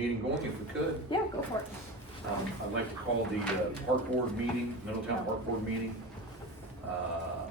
meeting going if we could. Yeah, go for it. I'd like to call the park board meeting, Middletown Park Board meeting, to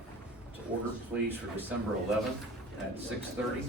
order please for December 11th at 6:30.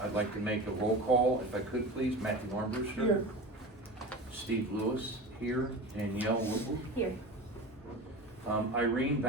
I'd like to make a roll call, if I could please. Matthew Armbruster. Here. Steve Lewis here. Danielle Woodward. Here. Irene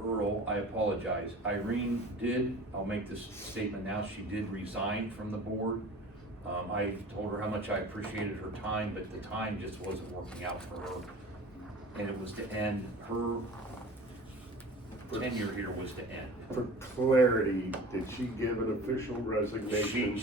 Earl, I apologize. Irene did, I'll make this statement now, she did resign from the board. I told her how much I appreciated her time, but the time just wasn't working out for her. And it was to end, her tenure here was to end. For clarity, did she give an official resignation,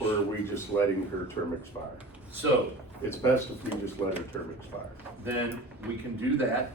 or are we just letting her term expire? So, It's best if we just let her term expire. then we can do that.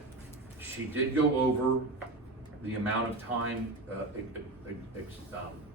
She did go over the amount of time,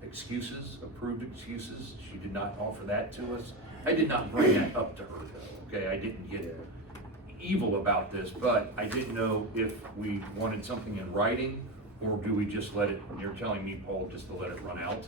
excuses, approved excuses. She did not offer that to us. I did not bring that up to her though, okay? I didn't get evil about this, but I didn't know if we wanted something in writing, or do we just let it, you're telling me, Paul, just to let it run out?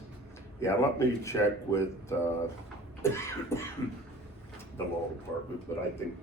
Yeah, let me check with the law department, but I think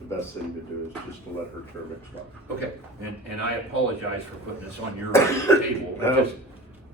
the best thing to do is just to let her term expire. Okay, and I apologize for putting this on your table.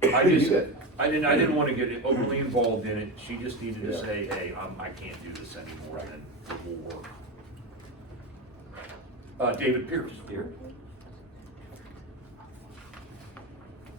I didn't want to get overly involved in it. She just needed to say, hey, I can't do this anymore, and then it will work. David Pierce. Here.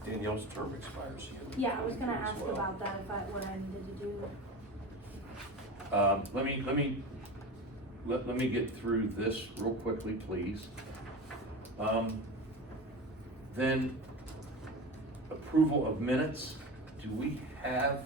Danielle's term expires. Yeah, I was gonna ask about that, what I needed to do. Let me get through this real quickly, please. Then approval of minutes. Do we have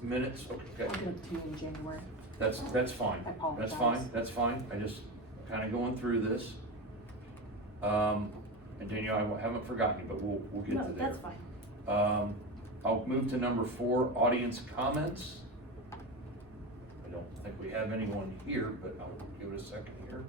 minutes? Okay, I'll do it to you in January. that's fine. I apologize. That's fine. I just kind of going through this. And Danielle, I haven't forgotten you, but we'll get No, to there. that's fine. I'll move to number 4, audience comments. I don't think we have anyone here, but I'll give it a second here.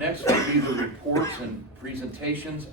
Next will be the reports and presentations.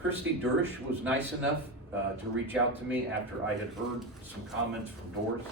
Christy Dersh was nice enough to reach out to me after I had heard some comments from Doris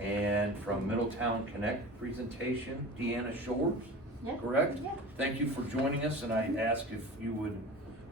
and from Middletown Connect presentation. Deanna Shores, Yeah. correct? Yeah. Thank you for joining us, and I asked if you would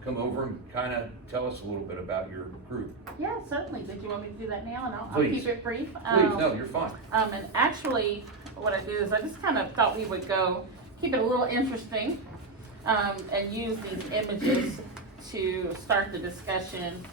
come over and kind of tell us a little bit about your group. Yeah, certainly. Did you want me to do that now? And I'll Please. keep it brief. Please, no, you're fine. And actually, what I do is I just kind of thought we would keep it a little interesting, and use these images to start the discussion.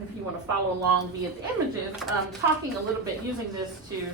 If you want to follow along via the images, talking a little bit, using this to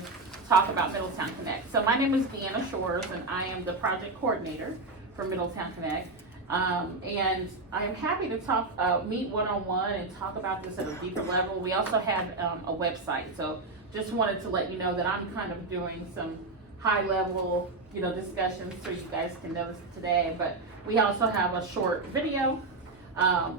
talk about Middletown Connect. So my name is Deanna Shores, and I am the project coordinator for Middletown Connect. And I'm happy to meet one-on-one and talk about this at a deeper level. We also have a website, so just wanted to let you know that I'm kind of doing some high-level, discussions so you guys can notice it today. But we also have a short video.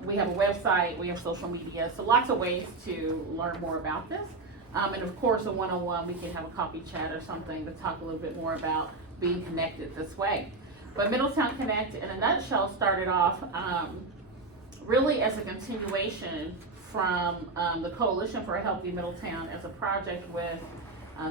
We have a website, we have social media, so lots of ways to learn more about this. And of course, a one-on-one, we can have a coffee chat or something to talk a little bit more about being connected this way. But Middletown Connect, in a nutshell, started off really as a continuation from the Coalition for a Healthy Middletown as a project with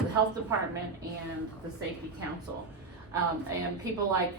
the Health Department and the Safety Council. And people like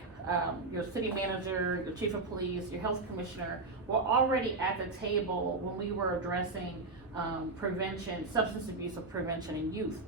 your city manager, your chief of police, your health commissioner were already at the table when we were addressing prevention, substance abuse of prevention in youth.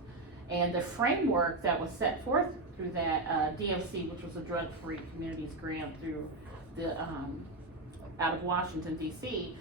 And the framework that was set forth through that DFC, which was a drug-free communities grant through the out of Washington D.C.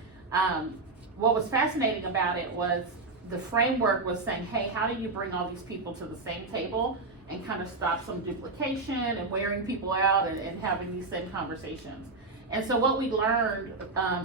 What was fascinating about it was the framework was saying, hey, how do you bring all these people to the same table and kind of stop some duplication and wearing people out and having these same conversations? And so what we learned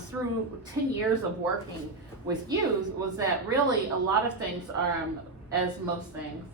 through 10 years of working with youth was that really a lot of things are, as most things,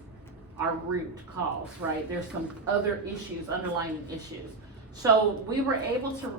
are root cause, right? There's some other issues, underlying issues. So we were able to,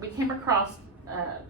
we came across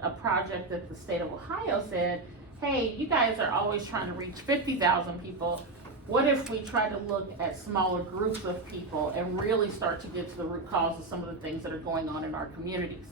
a project that the state of Ohio said, hey, you guys are always trying to reach 50,000 people. What if we try to look at smaller groups of people and really start to get to the root cause of some of the things that are going on in our communities?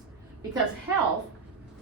Because health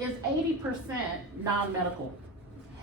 is 80% non-medical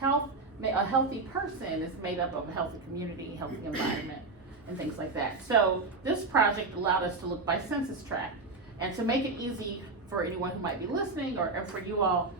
a healthy person is made up of a healthy community, healthy environment, and things like that. So this project allowed us to look by census tract. And to make it easy for anyone who might be listening, or for you all,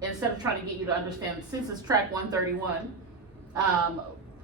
instead of trying to get you to understand census tract 131,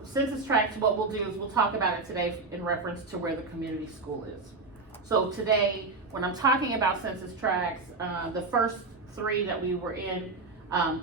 census tract, what we'll do is we'll talk about it today in reference to where the community school is. So today, when I'm talking about census tracts, the first three that we were in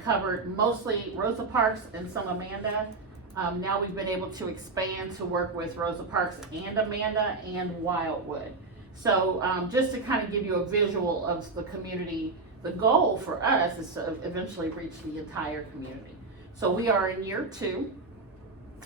covered mostly Rosa Parks and some Amanda. Now we've been able to expand to work with Rosa Parks and Amanda and Wildwood. So just to kind of give you a visual of the community, the goal for us is to eventually reach the entire community. So we are in year 2,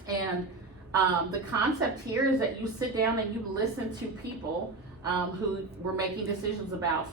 and the concept here is that you sit down and you listen to people who we're making decisions about,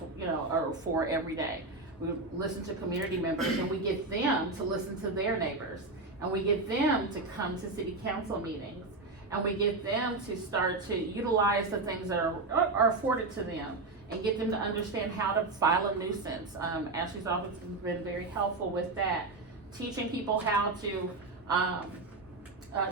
or for every day. We listen to community members, and we get them to listen to their neighbors, and we get them to come to city council meetings, and we get them to start to utilize the things that are afforded to them, and get them to understand how to file a nuisance. Ashley's office has been very helpful with that, teaching people how to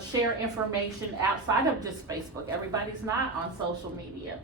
share information outside of just Facebook. Everybody's not on social media.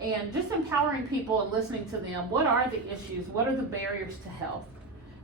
And just empowering people and listening to them. What are the issues? What are the barriers to health?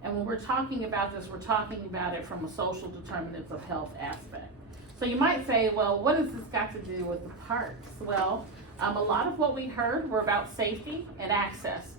And when we're talking about this, we're talking about it from a social determinants of health aspect. So you might say, well, what has this got to do with the parks? Well, a lot of what we heard were about safety and access.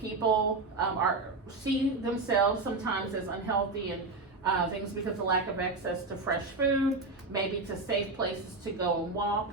People are seeing themselves sometimes as unhealthy and things because of lack of access to fresh food, maybe to safe places to go and walk.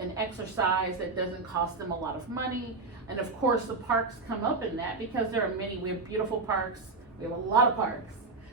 And exercise that doesn't cost them a lot of money. And of course the parks come up in that because there are many, we have beautiful parks, we have a lot of parks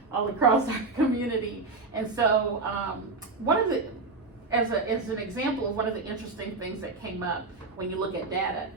all across our community. And so one of the, as an example of one of the interesting things that came up when you look at data,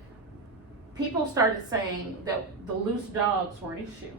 people started saying that the loose dogs were an issue.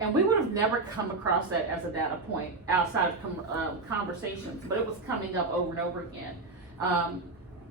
And we would have never come across that as a data point outside of conversations, but it was coming up over and over again.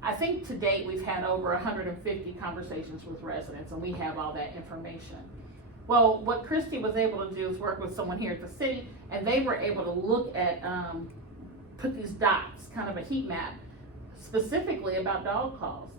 I think to date we've had over 150 conversations with residents, and we have all that information. Well, what Christy was able to do is work with someone here at the city, and they were able to look at, put these dots, kind of a heat map, specifically about dog calls.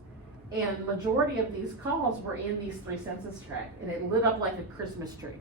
And majority of these calls were in these 3 census tracts, and it lit up like a Christmas tree.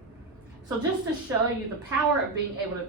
So just to show you the power of being able to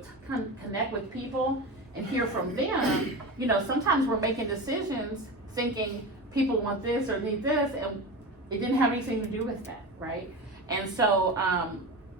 connect with people and hear from them, sometimes we're making decisions thinking people want this or need this, and it didn't have anything to do with that, right? And so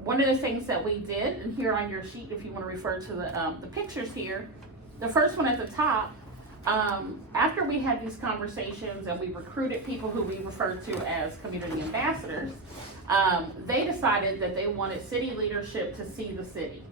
one of the things that we did, and here on your sheet, if you want to refer to the pictures here, the first one at the top, after we had these conversations and we recruited people who we referred to as community ambassadors, they decided that they wanted city leadership to see the city.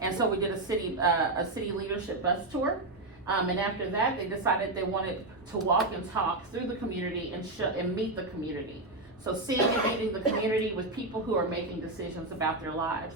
And so we did a city leadership bus tour. And after that, they decided they wanted to walk and talk through the community and meet the community. So seeing and meeting the community with people who are making decisions about their lives.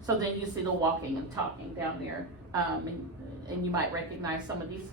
So then you see the walking and talking down there. And you might recognize some of these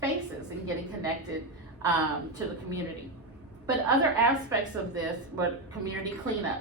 faces and getting connected to the community. But other aspects of this were community cleanups.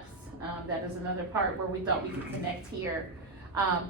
That is another part where we thought we could connect here.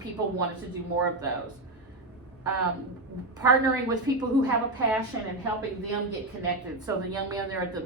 People wanted to do more of those. Partnering with people who have a passion and helping them get connected. So the young man there at the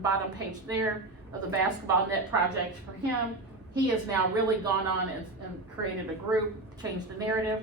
bottom page there of the basketball net project, for him, he has now really gone on and created a group, changed the narrative,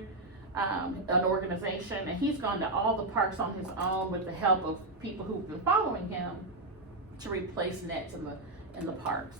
an organization, and he's gone to all the parks on his own with the help of people who've been following him to replace nets in the parks.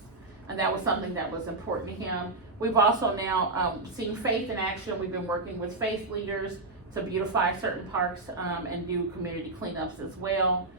And that was something that was important to him. We've also now seen faith in action. We've been working with faith leaders to beautify certain parks and do community cleanups as well.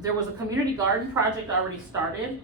There was a community garden project already started.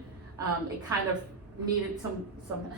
It kind of needed some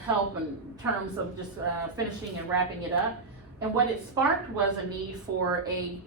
help in terms of just finishing and wrapping it up. And what it sparked was a need for a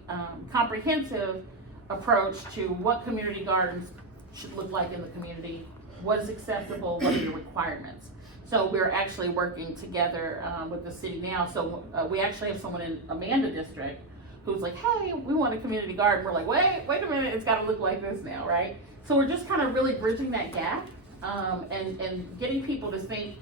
comprehensive approach to what community gardens should look like in the community, what is acceptable, what are the requirements. So we're actually working together with the city now. So we actually have someone in Amanda District who's like, hey, we want a community garden. We're like, wait a minute, it's gotta look like this now, right? So we're just kind of really bridging that gap and getting people to think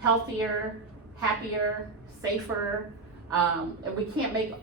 healthier, happier, safer. And we can't make,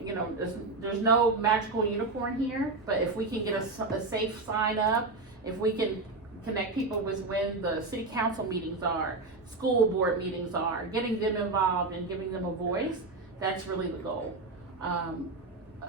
there's no magical unicorn here, but if we can get a safe sign up, if we can connect people with when the city council meetings are, school board meetings are, getting them involved and giving them a voice, that's really the goal.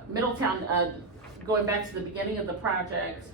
Middletown, going back to the beginning of the project,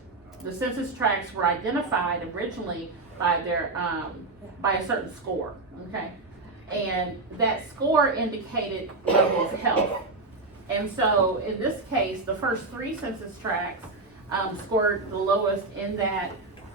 the census tracts were identified originally by by a certain score, okay? And that score indicated level of health. And so in this case, the first 3 census tracts scored the lowest in that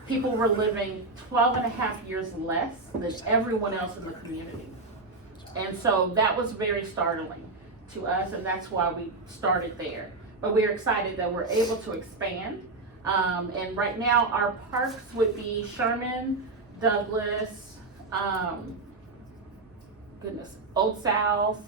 people were living 12 and a half years less than everyone else in the community. And so that was very startling to us, and that's why we started there. But we're excited that we're able to expand. And right now, our parks would be Sherman, Douglas, Old South,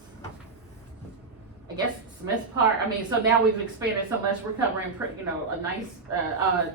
I guess Smith Park. I mean, so now we've expanded so much, we're covering, a nice,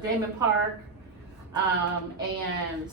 Damon Park, and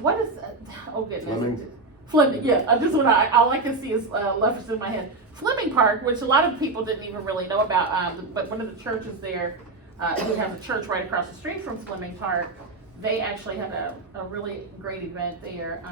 what is, oh goodness. Fleming, yeah, all I can see is, left in my head. Fleming Park, which a lot of people didn't even really know about, but one of the churches there, who has a church right across the street from Fleming Park, they actually had a really great event there,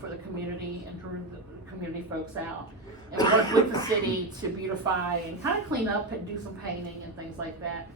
for the community and drew the community folks out. And worked with the city to beautify and kind of clean up and do some painting and things like that.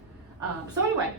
So anyway,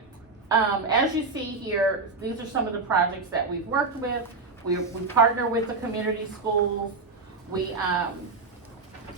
as you see here, these are some of the projects that we've worked with. We partner with the community schools. We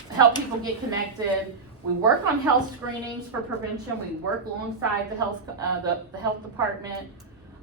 help people get connected. We work on health screenings for prevention. We work alongside the health department.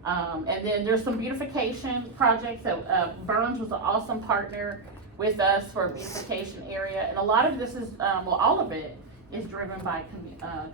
And then there's some beautification projects that Burns was an awesome partner with us for a beautification area. And a lot of this is, all of it is driven by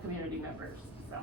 community members. So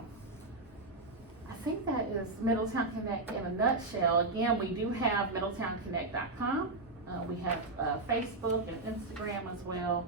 I think that is Middletown Connect in a nutshell. Again, we do have MiddletownConnect.com. We have Facebook and Instagram as well.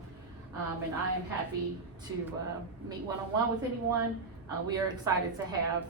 And I am happy to meet one-on-one with anyone. We are excited to have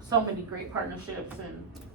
so many great partnerships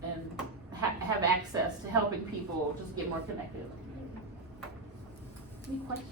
and have access to helping people just get more connected with the community. Any questions?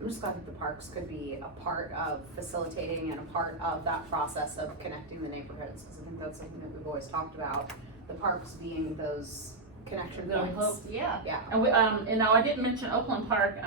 I'm just glad that the parks could be a part of facilitating and a part of that process of connecting the neighborhoods, because I think that's something that we've always talked about, the parks being those connection points. Yeah. Yeah. And we, and now I didn't mention Oakland Park.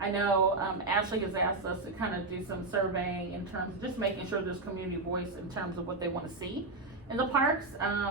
I know Ashley has asked us to kind of do some surveying in terms of just making sure there's community voice in terms of what they want to see in the parks.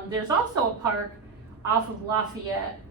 There's also a park off of Lafayette.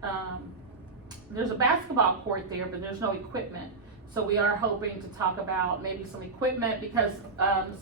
There's a basketball court there, but there's no equipment. So we are hoping to talk about maybe some equipment, because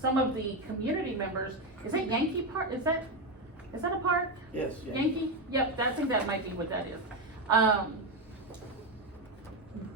some of the community members, is it Yankee Park? Is that a park? Yes. Yankee? Yep, I think that might be what that is.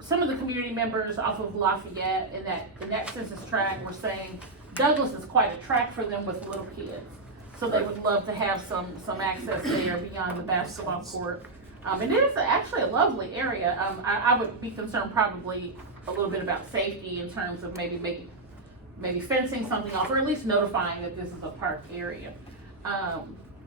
Some of the community members off of Lafayette in that census tract were saying Douglas is quite a track for them with little kids. So they would love to have some access there beyond the basketball court. And it is actually a lovely area. I would be concerned probably a little bit about safety in terms of maybe fencing something off, or at least notifying that this is a park area.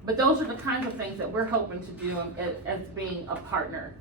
But those are the kinds of things that we're hoping to do as being a partner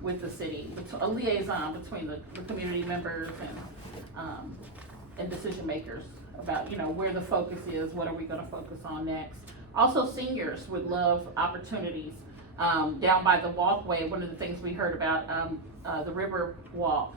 with the city, a liaison between the community members and decision makers about where the focus is, what are we going to focus on next. Also, seniors would love opportunities down by the walkway. One of the things we heard about the river walk,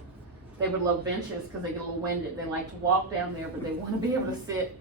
they would love benches because they get a little winded. They like to walk down there, but they want to be able to sit.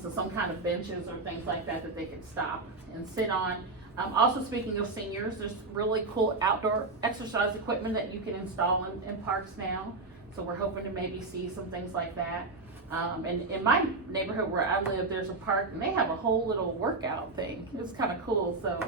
So some kind of benches or things like that they could stop and sit on. Also, speaking of seniors, there's really cool outdoor exercise equipment that you can install in parks now. So we're hoping to maybe see some things like that. And in my neighborhood where I live, there's a park and they have a whole little workout thing. It's kind of cool. So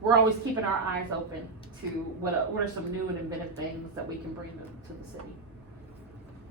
we're always keeping our eyes open to what are some new and inventive things that we can bring to the city.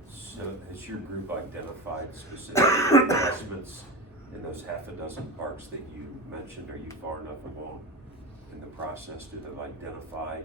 So has your group identified specific investments in those half a dozen parks that you mentioned? Are you far enough along in the process to have identified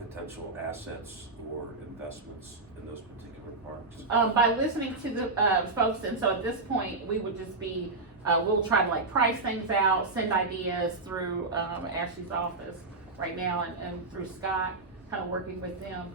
potential assets or investments in those particular parks? By listening to the folks, and so at this point, we would just be, we'll try to price things out, send ideas through Ashley's office right now and through Scott, kind of working with them,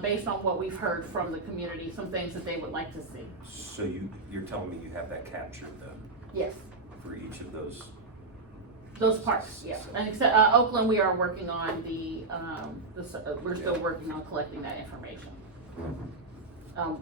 based on what we've heard from the community, some things that they would like to see. So you're telling me you have that captured then, Yes. for each of those? Those parts, yeah. And except, Oakland, we are working on we're still working on collecting that information.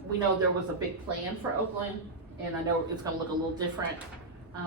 We know there was a big plan for Oakland, and I know it's gonna look a little different,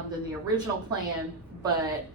than the original plan, but,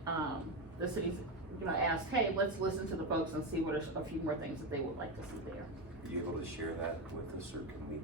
the city's, asked, hey, let's listen to the folks and see what are a few more things that they would like to see there. Are you able to share that with us, or can we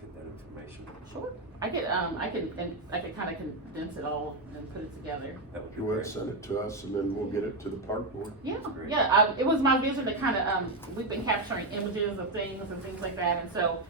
get that information? Sure. I could kind of condense it all and put it together. That would be You want great. to send it to us and then we'll get it to the park board? Yeah, Great. yeah, it was my vision to kind of, we've been capturing images of things and things like that, and so,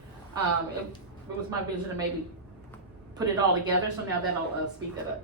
it was my vision to maybe put it all together, so now that'll, speed that up.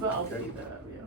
So I'll Okay. speed that up, yeah.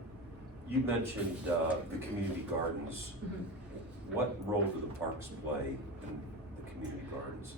You mentioned, the community gardens. Mhm. What role do the parks play in the community gardens?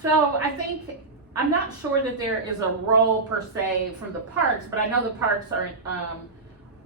So I think, I'm not sure that there is a role per se from the parks, but I know the parks are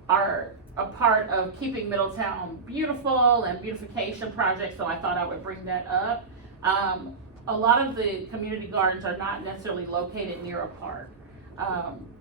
a part of keeping Middletown beautiful and beautification projects, so I thought I would bring that up. A lot of the community gardens are not necessarily located near a park.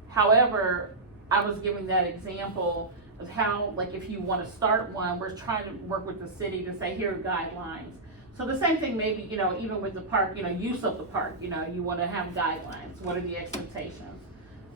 However, I was giving that example of how, like, if you wanna start one, we're trying to work with the city to say, here are guidelines. So the same thing maybe, even with the park, use of the park, you wanna have guidelines, what are the expectations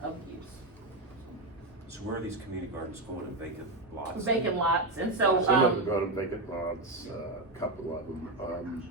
of use? So where are these community gardens going, in vacant lots? Vacant lots, and so, Some of them go to vacant lots, a couple of them.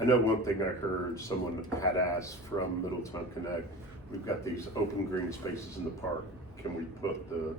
I know one thing I heard, someone had asked from Middletown Connect, we've got these open green spaces in the park, can we put the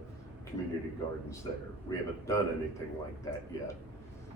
community gardens there? We haven't done anything like that yet,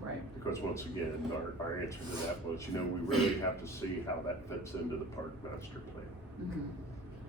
right, because once again, our answer to that was, we really have to see how that fits into the park master plan. mhm.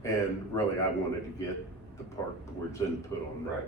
And really, I wanted to get the park board's input on Right.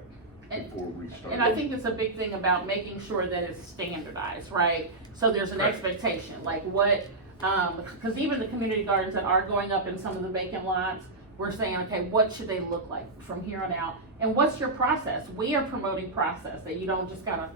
that before we started. And I think it's a big thing about making sure that it's standardized, right? So there's an Right. expectation, like what, cause even the community gardens that are going up in some of the vacant lots, we're saying, okay, what should they look like from here on out? And what's your process? We are promoting process, that you don't just kinda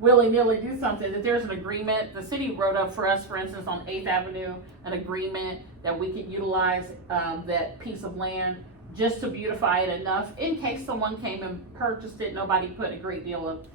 willy-nilly do something, that there's an agreement. The city wrote up for us, for instance, on 8th Avenue, an agreement that we could utilize, that piece of land just to beautify it enough, in case someone came and purchased it, nobody put a great deal of,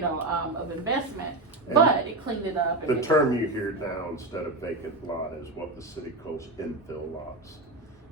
of investment, but it cleaned it up. and The made- term you hear now instead of vacant lot is what the city calls infill lots.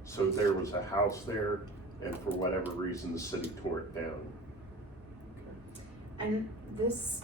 So there was a house there, and for whatever reason, the city tore it down. And this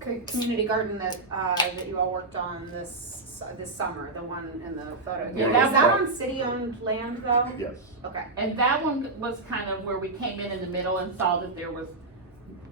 community garden that you all worked on this summer, the one in the photo, Yeah, is that that on city-owned land though? Yes. Okay. And that one was kind of where we came in the middle and saw that there was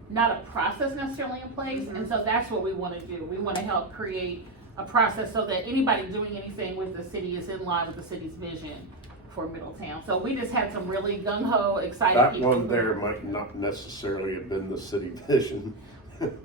not a process necessarily in place, and so that's what we wanna do. We wanna help create a process so that anybody doing anything with the city is in line with the city's vision for Middletown. So we just had some really gung-ho, excited That people. one there might not necessarily have been the city vision.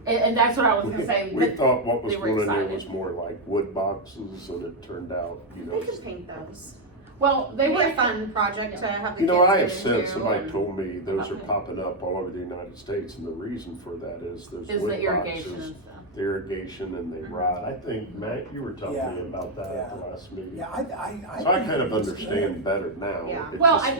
And that's what I was gonna say. We but thought what was they were going in there excited. was more like wood boxes, and it turned out, They could paint those. Well, they It'd be were a fun project to have the kids I have get since, into somebody and- told me those are Okay. popping up all over the United States, and the reason for that is those is wood the irrigation boxes, and stuff. the irrigation, and they rot. I think, Matt, you were telling me Yeah. about that at the Yeah. last meeting. Yeah, I So I think kind of it looks understand good. better now. Yeah. It Well, just I-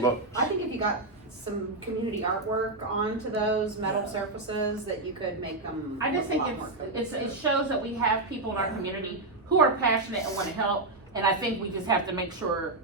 looks- I think if you got some community artwork onto those metal Yeah. surfaces, that you could make them I just look a think lot more it cohesive. shows that we have people in our Yeah. community who are passionate and wanna help, and I think we just have to make sure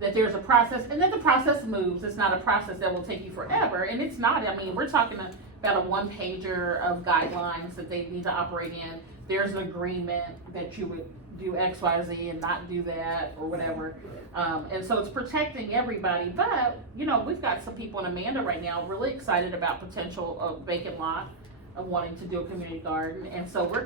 that there's a process, and that the process moves. It's not a process that will take you forever, and it's not. I mean, we're talking about a one-pager of guidelines that they need to operate in. There's an agreement that you would do X, Y, Z and not do that, or whatever. And so it's protecting everybody, but, we've got some people in Amanda right now really excited about potential of vacant lot, of wanting to do a community garden, and so we're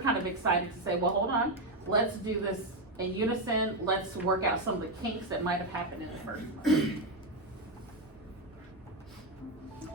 kind of excited to say, well, hold on, let's do this in unison, let's work out some of the kinks that might have happened in the first place.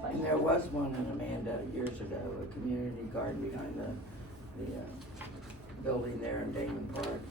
And there was one in Amanda years ago, a community garden behind the building there in Damon Park,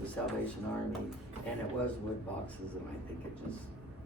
the Salvation Army, and it was wood boxes, and I think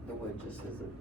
the wood just isn't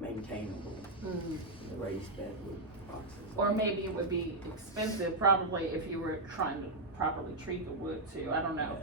maintainable, Mhm. the raised bed wood. boxes. Or maybe it would be expensive probably if you were trying to properly treat the wood too, I don't know.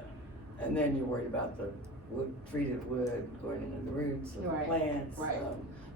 And then you're worried about the wood, treated wood going into the roots of the Right, plants. right.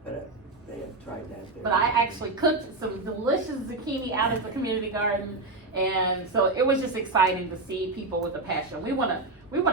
But they have tried that. But I actually cooked some delicious zucchini out of the community garden, and so it was just exciting to see people with a passion. We wanna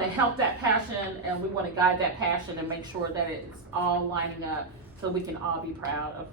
help that passion, and we wanna guide that passion and make sure that it's all lining up so we can all be proud of,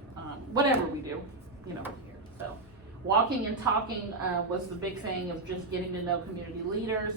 whatever we do, you know, here. So, walking and talking, was the big thing of just getting to know community leaders,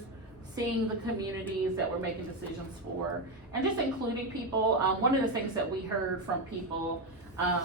seeing the communities that we're making decisions for, and just including people. One of the things that we heard from people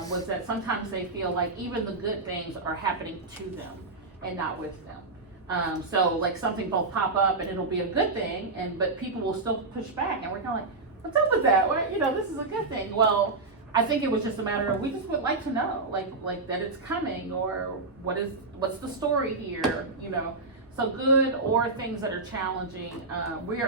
was that sometimes they feel like even the good things are happening to them and not with them. So like something will pop up and it'll be a good thing, but people will still push back, and we're kind of like, what's up with that? Well, you know, this is a good thing. Well, I think it was just a matter of, we just would like to know, like that it's coming, or what's the story here, you know. So good or things that are challenging, we are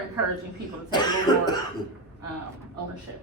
encouraging people to take a little more ownership.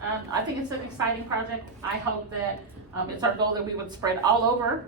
I think it's an exciting project. I hope that it's our goal that we would spread all over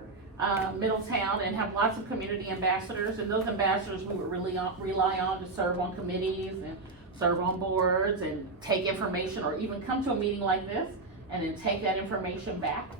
Middletown and have lots of community ambassadors, and those ambassadors we would really rely on to serve on committees and serve on boards and take information, or even come to a meeting like this and then take that information back.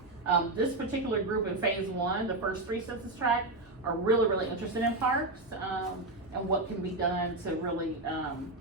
This particular group in phase 1, the first 3 census tracts, are really interested in parks and what can be done to really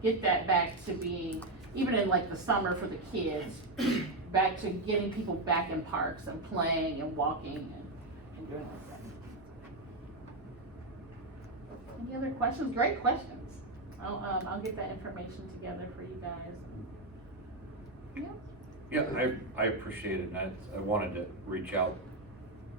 get that back to being, even in like the summer for the kids, back to getting people back in parks and playing and walking and doing like that. Any other questions? Great questions. I'll get that information together for you guys. Yeah. Yeah, I appreciate it, and I wanted to reach out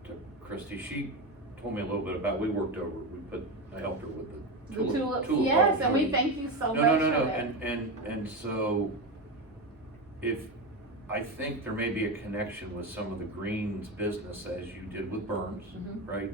to Christy. She told me a little bit about, I helped her with the tulip. Yes, and we thank you so much for that. And so, I think there may be a connection with some of the greens business as you did with Burns, right?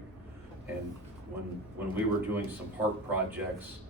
And when we were doing some park projects,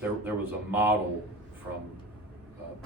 there was a model from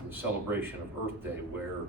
the celebration of Earth Day where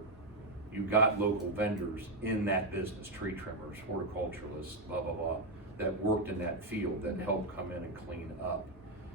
you got local vendors in that business, tree trimmers, horticulturalists, blah, blah, blah, that worked in that field that helped come in and clean up.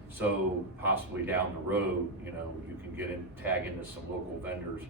So possibly down the road, you know, you can tag into some local vendors,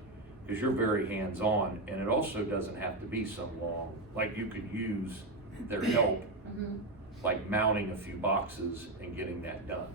because you're very hands-on, and it also doesn't have to be some long, like you could use their help, like mounting a few boxes and getting that done.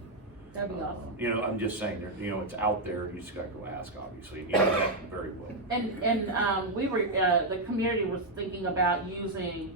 That'd be awesome. You know, I'm just saying, you know, it's out there, you just gotta go ask, obviously, and you know that very well. And we were, the community was thinking about using,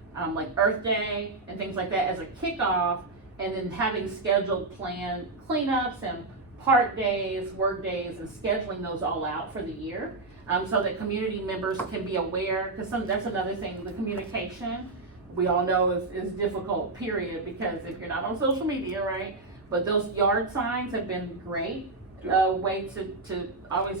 like Earth Day and things like that as a kickoff, and then having scheduled planned cleanups and park days, work days, and scheduling those all out for the year, so that community members can be aware, because that's another thing, the communication, we all know is difficult, period, because if you're not on social media, right? But those yard signs have been great, way to always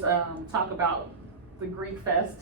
talk about the Greek Fest.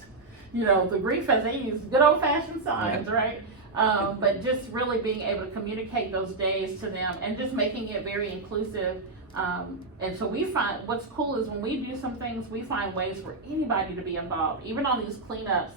You know, the Greek Fest, they use good old fashioned signs, right? But just really being able to communicate those days to them and just making it very inclusive. And so we find, what's cool is when we do some things, we find ways for anybody to be involved, even on these cleanups.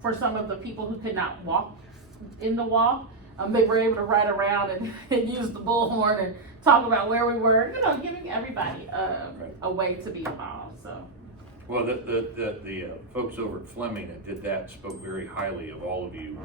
For some of the people who could not walk in the walk, they were able to ride around and use the bullhorn and talk about where we were, you know, giving everybody a way to be involved, so. Well, the folks over at Fleming that did that spoke very highly of all of you,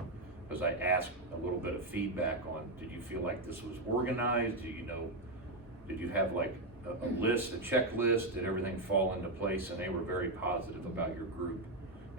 because I asked a little bit of feedback on, did you feel like this was organized? Did you have like a list, a checklist? Did everything fall into place? And they were very positive about your group.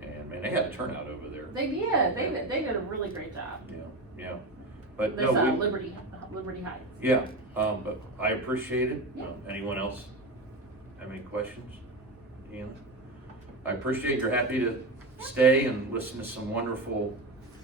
And man, they had a turnout over there. They did, they did a really great job. Yeah. But This, no, Liberty Heights. yeah, but I appreciate it. Yeah. Anyone else have any questions? Deanna? I appreciate you're happy to stay and listen to some wonderful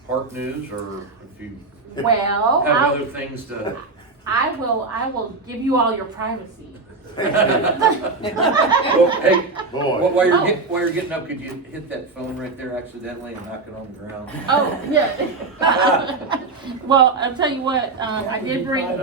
park news, or if you Well, have other things to. I will give you all your privacy. Well, hey, Boy. while you're getting up, could you hit that phone right there accidentally and knock it on the ground? Oh, yeah. Well, I'll tell you what, I came bearing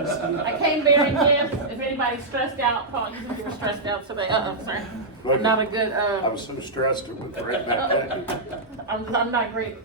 gifts. If anybody's stressed out, Paul, you think you were stressed out today. Sorry. Look, Not a good, I was so stressed it went right back at you. I'm not great,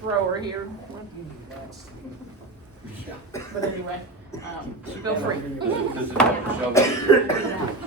thrower here, but anyway, feel free. Does it have a shovel?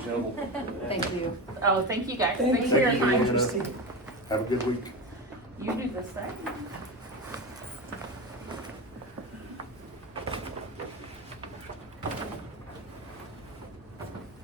Shovel. Thank you. Oh, thank you guys, thanks for your Thank you, time. Lorna. Have a good week. You do the same.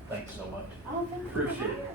Thanks so much. Oh, thank you. Appreciate it.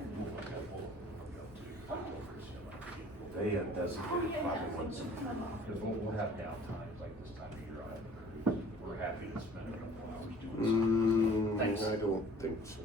They designated probably once. Because we'll have downtimes like this time of year on it. We're happy to spend a couple hours doing something. Thanks. I don't think so.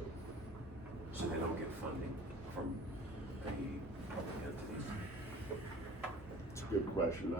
So they don't get funding from a public entity. It's a good question.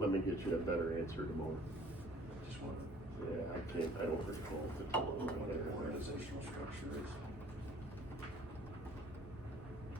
Let me get you a better answer tomorrow. Just wonder Yeah, I don't recall the total. what their organizational structure is.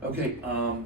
Okay,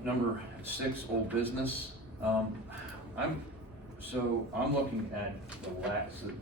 number 6, old business. I'm looking at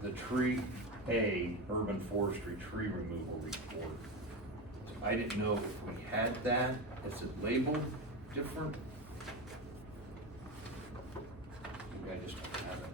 the tree urban forestry tree removal report. I didn't know if we had that. Is it labeled different? Maybe I just don't have it.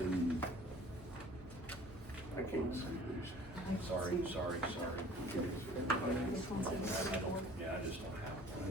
And I can't see who's. Sorry. I just don't have it.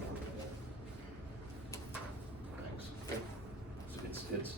Thanks. It's.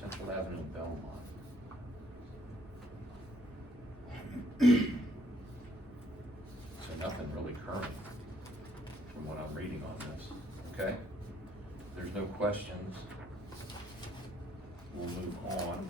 Central Avenue, Belmont. So nothing really current from what I'm reading on this, okay? There's no questions. We'll move on.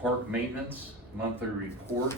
Park maintenance, monthly report.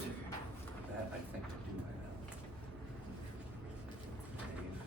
That I think I do have. Dave.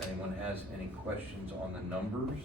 If anyone has any questions on the numbers,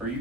do you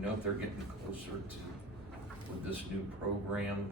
know if they're getting closer to, with this new program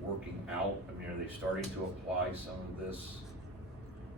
working out? I mean, are they starting to apply some of this?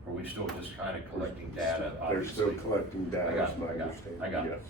Or are we still just kind of collecting data? They're still obviously? collecting data, I got is it, my I got it, understanding. I got it. Yes.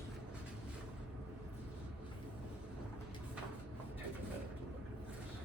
Take a minute to look at this.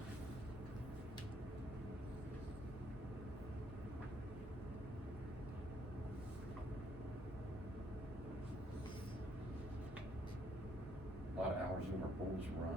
A lot of hours of our Bulls run.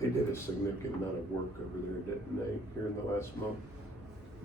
They did a significant amount of work over there, didn't they, here in the last month?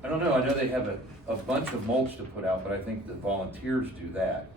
I don't know, I know they have a bunch of mulch to put out, but I think the volunteers do that.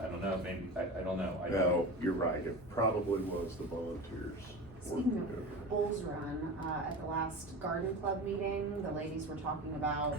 I don't know, maybe, I don't know. I don't- No, you're right, it probably was the volunteers working Speaking over of Bulls Run, at the last garden club meeting, the ladies were talking about,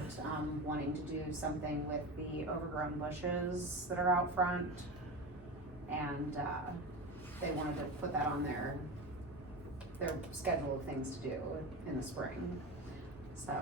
wanting to do something with the overgrown bushes that are out front. And, they wanted to put that on their schedule of things to do in the spring, so.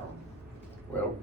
Well,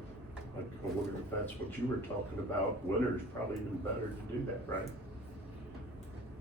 I wonder if that's what you were talking about, winter's probably even better to do that, right?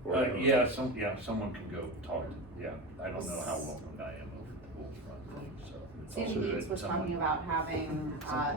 Or not? Someone can go talk to, I don't know how welcomed I am over at the Bulls Run thing, so. it's Sandy also Deeds that was someone- talking about having,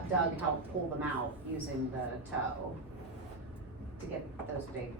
Doug help pull them out using the tow to get those big,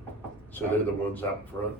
So they're the ones out front?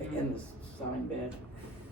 In the sign bed,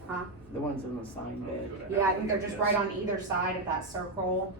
huh? the ones in the sign bed. Yeah, I think they're just right on either side of that circle,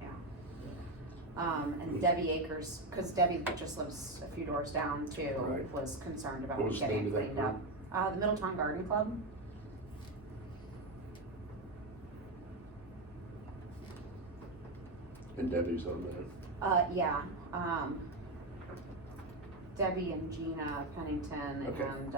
yeah. And Debbie Akers, cause Debbie just lives a few doors down too, Right. was concerned about What was the name getting of that cleaned up. The Middletown Garden Club. And Debbie's on that? Yeah, Debbie and Gina Pennington Okay. and,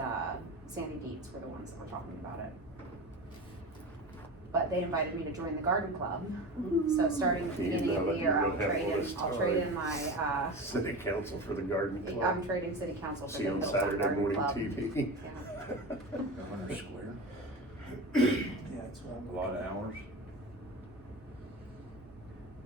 Sandy Dietz were the ones that were talking about it. But they invited me to join the garden club, so starting at the You beginning know of the that year, you I'll don't have trade all in, this I'll trade time. in my, City council for the garden club? I'm trading city council for See the you on Middletown Saturday Garden morning Club. TV. Yeah. Governor Square, Yeah, it's a lot of hours,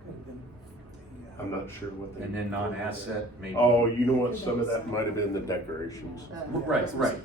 could have been the, I'm not sure what they. and then non-asset, maybe. Oh, you know what, some of that might have been the decorations. Right,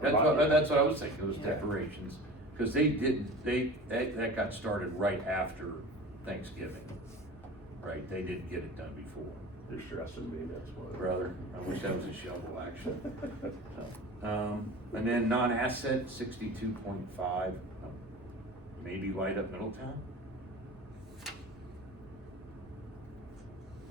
that's what I was thinking, it was Yeah. decorations, cause that got started right after Thanksgiving. Right, they didn't get it done before. They're stressing me, that's why. Brother, I wish that was a shovel action. So, And then non-asset, 62.5, maybe light up Middletown?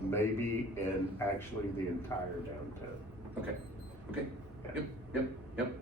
Maybe, and actually the entire downtown. Okay, okay, Yeah. yep.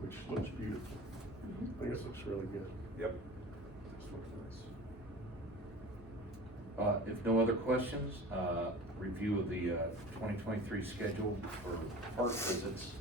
Which looks beautiful. I think it looks really good. Yep. This looks nice. If no other questions, review of the 2023 schedule for park visits.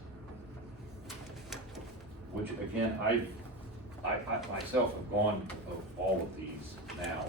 Which again, I myself have gone of all of these now.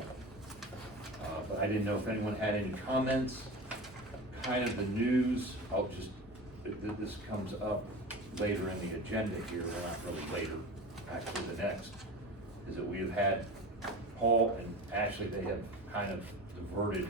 But I didn't know if anyone had any comments. Kind of the news, I'll just, this comes up later in the agenda here, well, not really later, actually the next, is that we have had Paul and Ashley, they have kind of diverted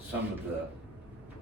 some of the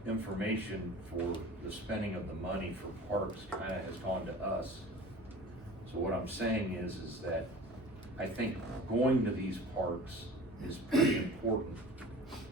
information for the spending of the money for parks kind of has gone to us. So what I'm saying is that I think going to these parks is pretty important,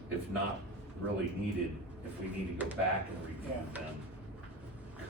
if not really needed, if we need to go back and review them.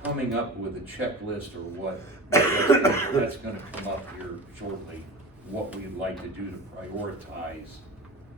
Coming up with a checklist or what, that's gonna come up here shortly, what we'd like to do to prioritize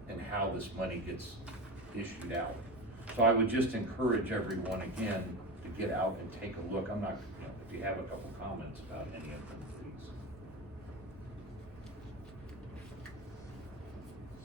and how this money gets issued out. So I would just encourage everyone again to get out and take a look. I'm not, if you have a couple comments about any of them, please.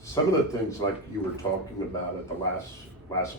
Some of the things like you were talking about at the last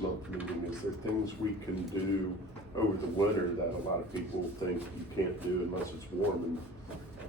month meeting, is there things we can do over the winter that a lot of people think you can't do unless it's warm,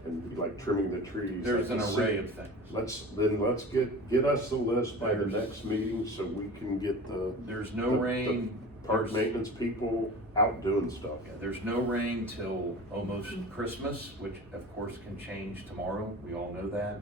and like trimming the trees? There's an Like the array of things. Let's get us the list by the next meeting so we can get the. There's no the rain. Park There's- maintenance people out doing stuff. Yeah, there's no rain till almost Christmas, which of course can change tomorrow, we all know that.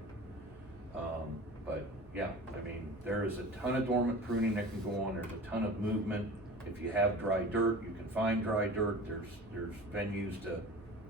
But yeah, I mean, there is a ton of dormant pruning that can go on, there's a ton of movement. If you have dry dirt, you can find dry dirt, there's venues to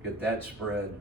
get that spread.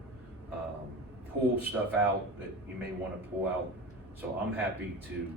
Pull stuff out that you may wanna pull out. So I'm happy to,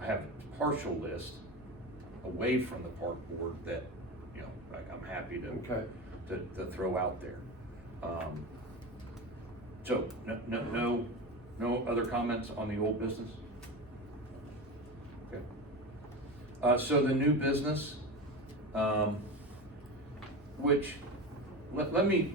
I have a partial list away from the park board that, I'm happy to Okay. to throw out there. So, no other comments on the old business? Okay. So the new business, which, let me,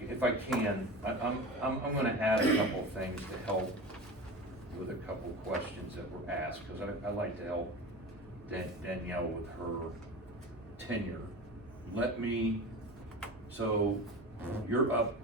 if I can, I'm gonna add a couple of things to help with a couple of questions that were asked, because I like to help Danielle with her tenure. So you're up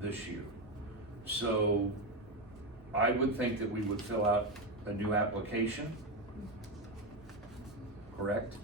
this year. So I would think that we would fill out a new application, correct?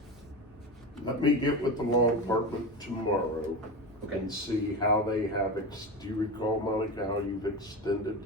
Let me get with the law department tomorrow Okay. and see how they have, do you recall, Monica, how you've extended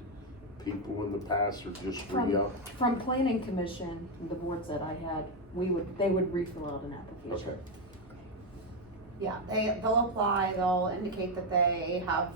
people in the past or just re-up? From planning commission, the boards that I had, they would refill out an application. Okay. Yeah, they'll apply, they'll indicate that they have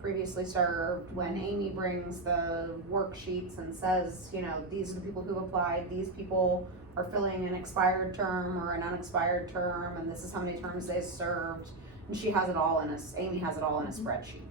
previously served. When Amy brings the worksheets and says, these are the people who applied, these people are filling an expired term or an unexpired term, and this is how many terms they served. And Amy has it all in a spreadsheet.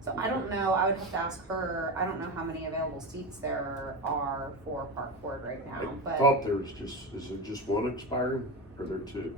So I don't know, I would have to ask her, I don't know how many available seats there are for park board right now, I but. thought there was is it just one expiring, or there are two?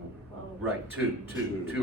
Right, two.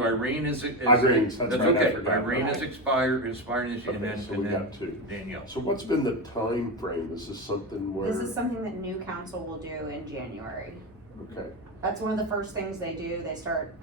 Irene is. Irene's, that's That's right, I okay, forgot. Irene is expiring this year, and Okay, so we then got two. Danielle. So what's been the time frame? Is this something where? This is something that new council will do in January. Okay, That's one of the first things they do. They start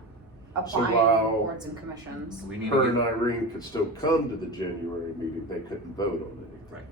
So applying while boards and commissions. We need her to and get, Irene could still come to the January meeting, they couldn't vote on anything.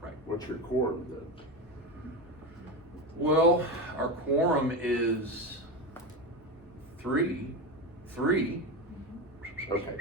right. What's your quorum then? Well, our quorum is three, Okay,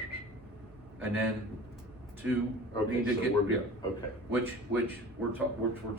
and then two okay, need to so get, we're yeah, good, okay. which we're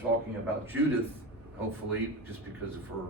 talking about Judith, hopefully, just because of her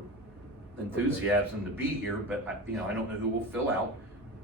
enthusiasm to be here, but I don't know who will fill out.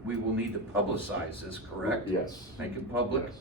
We will need to publicize this, correct? Yes. Make it public, Yes.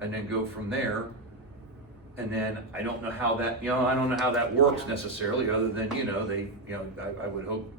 and then go from there. And then I don't know how that, I don't know how that works necessarily, other than, I would hope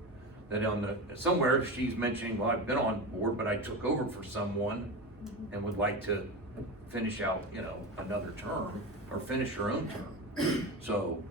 Then somewhere she's mentioning, well, I've been on board, but I took over for someone and would like to finish out, another term, or finish her own term. So,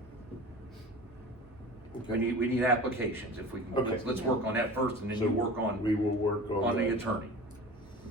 we need applications, if we can, Okay. let's work on that first, and then So you work on We will work on the that. attorney.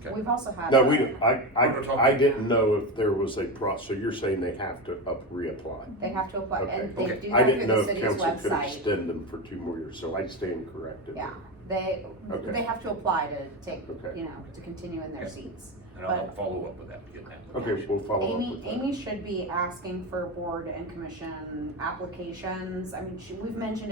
Okay. We've also had. No, We're talking- I didn't know if there was a so you're saying they have to reapply? They have to apply, Okay. and they Okay. do I that didn't through know the if city's council could website. extend them for 2 more years, so I stand corrected. Yeah, Okay. they have to apply to take, Okay. to continue in their Okay. seats. And I'll follow up with that, getting that. Okay, we'll follow up Amy, with that. Amy should be asking for board and commission applications. I mean, we've mentioned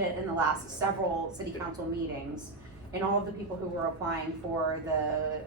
it in the last several city council meetings. And all of the people who were applying for the,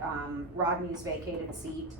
Rodney's vacated seat,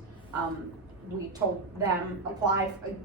we told them,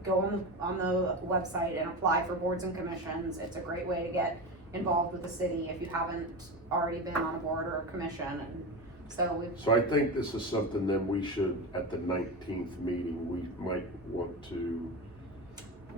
go on the website and apply for boards and commissions. It's a great way to get involved with the city if you haven't already been on a board or a commission. And so So I think this is something that we should, at the 19th meeting, we might want to,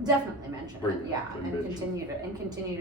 definitely mention Bring it, it yeah, and and mention. continue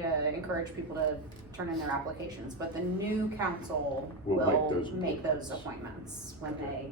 to encourage people to turn in their applications, but the new council Will will make make those those appointments when they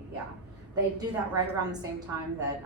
do that right around the same time that,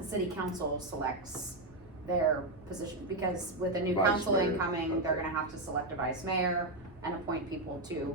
the city council selects their position, because with the new Vice council mayor, incoming, they're okay. gonna have to select a vice mayor and appoint people to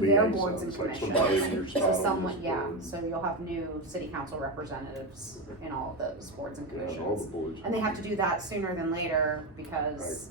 their boards and Liaisons, like commissions. somebody in your spot So on someone, this yeah, board. so you'll have new city council representatives in all of those boards and Yeah, all the commissions. boards. And they have to do that sooner than later because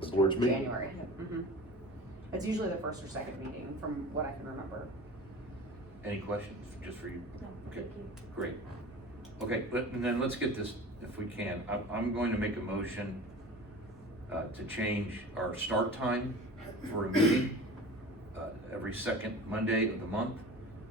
The board's meeting. January. It's usually the first or second meeting from what I can remember. Any questions, just for you? No, Okay. thank you. Great. Okay, and then let's get this, if we can, I'm going to make a motion to change our start time for a meeting every second Monday of the month.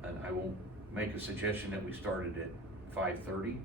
And I will make a suggestion that we started at 5:30.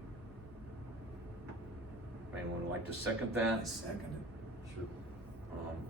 Anyone would like to second I that? second it. Sure.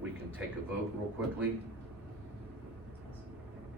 We can take a vote real quickly.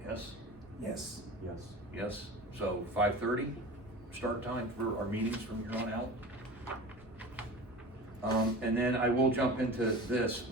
Yes? Yes. Yes. Yes, so 5:30, start time for our meetings from here on out. And then I will jump into this,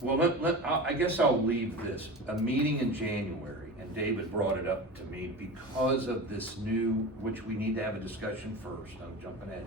well, I guess I'll leave this, a meeting in January, and David brought it up to me because of this new, which we need to have a discussion first, I'm jumping ahead,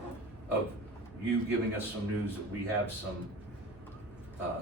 of you giving us some news that we have some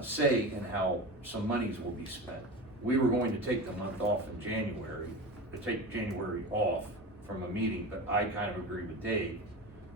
say in how some monies will be spent. We were going to take the month off in January, to take January off from a meeting, but I kind of agree with Dave.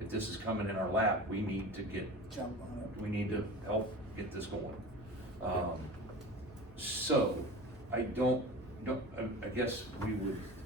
If this is coming in our lap, we need to Jump on it. we need to help get this going. So, I guess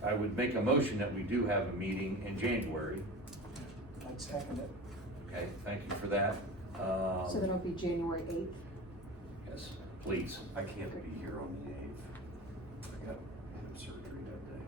I would make a motion that we do have a meeting in January. I'd second it. Okay, thank you for that. So then it'll be January 8th. Yes, please. I can't be here on the 8th. I got hip surgery that day.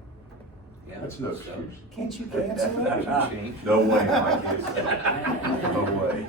Yeah. That's no so- excuse. Can't you cancel it? Doesn't change. No way, I can't. No way.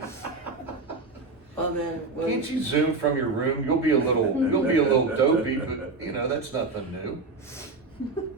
Well, then, Can't you Zoom from your room? You'll be a little dopey, but that's nothing new.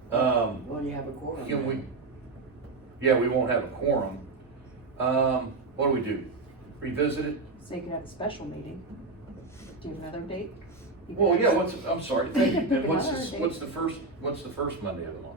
well, you have a quorum. Can we, then. yeah, we won't have a quorum. What do? Revisit it? So you could have a special meeting. Do you have another date? You could Well, have- yeah, I'm sorry, thank you. Pick What's another date. the first Monday of the month?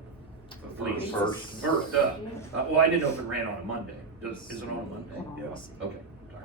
Please. First. First, well, I didn't know if it ran on a Monday. Is it on a Monday? Hold on, Yeah. let's see. Okay, sorry.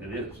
It is.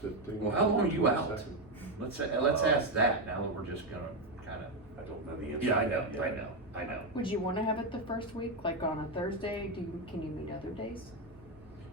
15, Well, how long are you out? 22nd. Let's ask that now that we're just gonna kinda, I don't know the answer. yeah, to that yet. I know. Would you wanna have it the first week, like on a Thursday? Can you meet other days?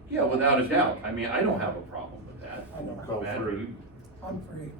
Yeah, without a doubt. I mean, I don't have a problem with that. I don't. Call Matt, for are it. you- I'm free.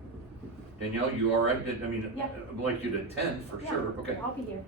Danielle, you all right? I mean, Yeah. I'd like you to attend for Yeah, sure, okay. I'll be here.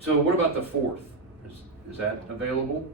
So what about the 4th? Is that available?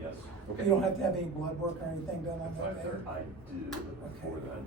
Yes. You Okay. don't have to have any blood work or anything done on that day? I do, but before then.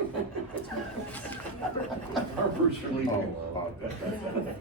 Okay. Our Bruce are leaving Oh, alone.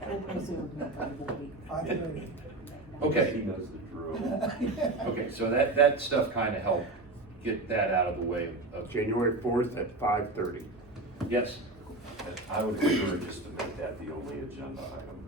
Open Zoom, whole week. 5:30. Okay. He knows the drill. Okay, so that stuff kinda helped get that out of the way of, January 4th at 5:30. yes, And I would encourage us to make that the only agenda item.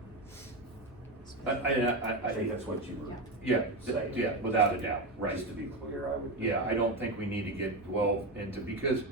I think that's what you were, Yeah, without a doubt, right. just to be clear, I would. Yeah, I don't think we need to get dwell into, because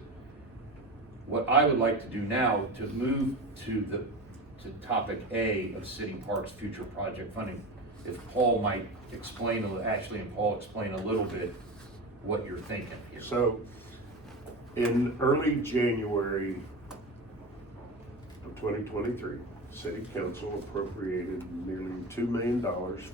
what I would like to do now, to move to topic A of city parks future project funding, if Paul might explain, and Paul explain a little bit what you're thinking here. So, in early January of 2023, City Council appropriated nearly $2 million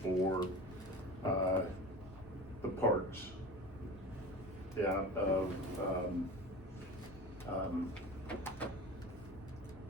for the parks. Yeah,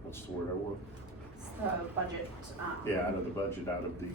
what's the word I want? It's the budget, Yeah, out of the budget, out of the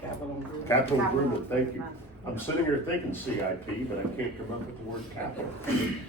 Capital improvement. capital improvement, thank you. I'm sitting here thinking CIP, but I can't come up with the word capital,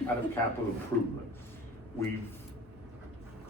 out of capital improvement. We've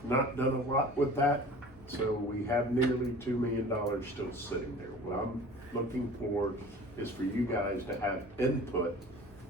not done a lot with that, so we have nearly $2 million still sitting there. What I'm looking for is for you guys to have input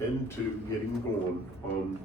into getting going on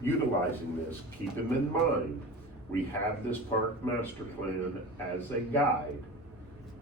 utilizing this. Keep them in mind, we have this park master plan as a guide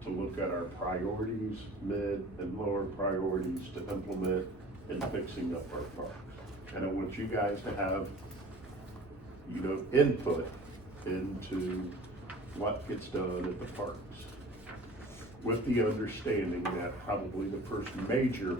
to look at our priorities, mid and lower priorities to implement in fixing up our parks. And I want you guys to have, input into what gets done at the parks. With the understanding that probably the first major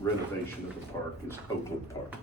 renovation of the park is Oakland Park.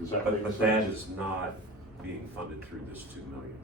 Does that make But sense? that is not being funded through this 2 million.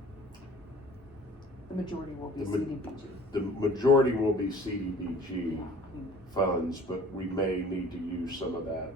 The majority will be The ma- CDBG. The majority will be CDBG funds, but we may need to use some of that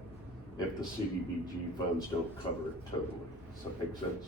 if the CDBG funds don't cover it totally. Does that make sense?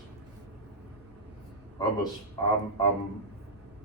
I'm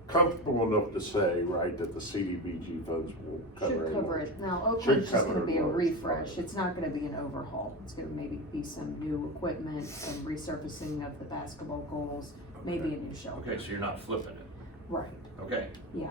comfortable enough to say, right, that the CDBG funds will cover it. Should cover it. Now, Should Oakland's just cover gonna be a large refresh. part. It's not gonna be an overhaul. It's gonna maybe be some new equipment, some resurfacing of the basketball goals, maybe a new shelter. Okay, so you're not flipping it, Right, okay, yeah.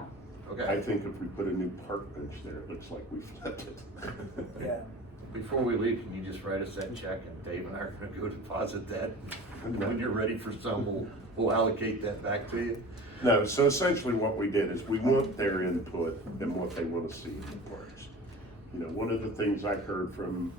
I okay. think if we put a new park bench there, it looks like we flipped it. Yeah. Before we leave, can you just write us that check, and Dave and I are gonna go deposit that? When you're ready for some, we'll allocate that back to you. No, so essentially what we did is we want their input and what they want to see in the parks. One of the things I heard from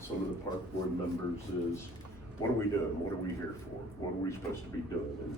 some of the park board members is, what are we doing? What are we here for? What are we supposed to be doing? And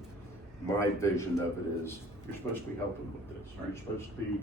my vision of it is, you're supposed to be helping with this. You're supposed to be,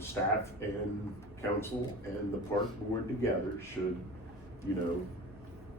staff and council and the park board together should,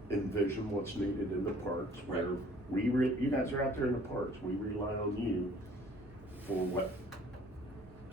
envision what's needed in the parks where you guys are out there in the parks, we rely on you for what.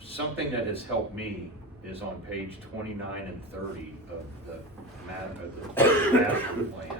Something that has helped me is on page 29 and 30 of the master plan,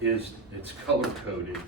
is it's color coded.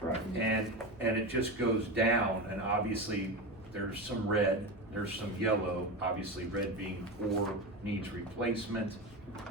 Right. And it just goes down, and obviously there's some red, there's some yellow, obviously red being poor, needs replacement,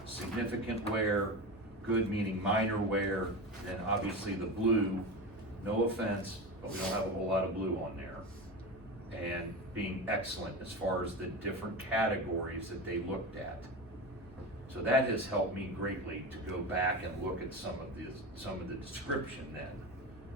significant wear, good meaning minor wear, and obviously the blue, no offense, but we don't have a whole lot of blue on there. And being excellent as far as the different categories that they looked at. So that has helped me greatly to go back and look at some of the description then,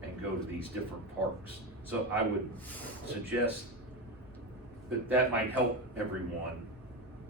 and go to these different parks. So I would suggest that might help everyone.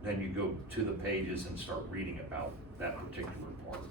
Then you go to the pages and start reading about that particular park.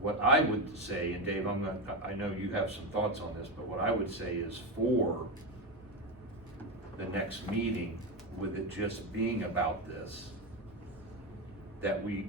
What I would say, and Dave, I know you have some thoughts on this, but what I would say is for the next meeting, with it just being about this, that we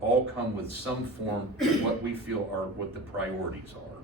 all come with some form of what we feel are what the priorities are.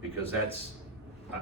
Because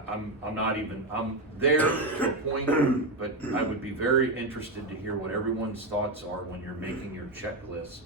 I'm there to a point, but I would be very interested to hear what everyone's thoughts are when you're making your checklist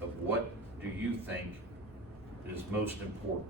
of what do you think is most important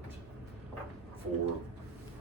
for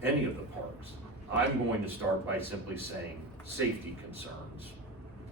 any of the parks. I'm going to start by simply saying safety concerns,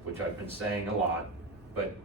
which I've been saying a lot, but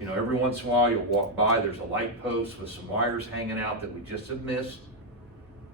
every once in a while you'll walk by, there's a light post with some wires hanging out that we just have missed.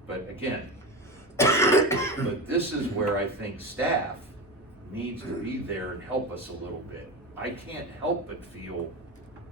But again, but this is where I think staff needs to be there and help us a little bit. I can't help but feel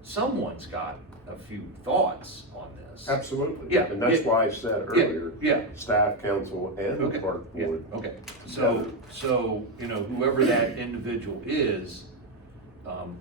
someone's got a few thoughts on this. Absolutely. Yeah, And that's yeah. why I said earlier, Yeah, staff, council, and the okay, park yeah, board. okay. So, you know, whoever that individual is,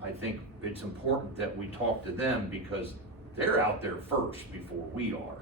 I think it's important that we talk to them because they're out there first before we are.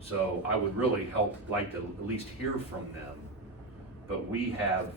So I would really like to at least hear from them, but we have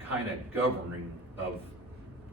kind of governing of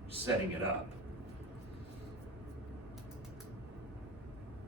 setting it up.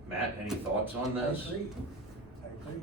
Matt, any thoughts on I this? agree. I agree.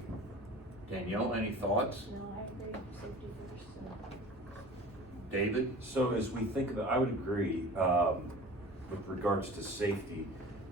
Danielle, any thoughts? No, I agree, safety first. David? So as we think about, I would agree, with regards to safety,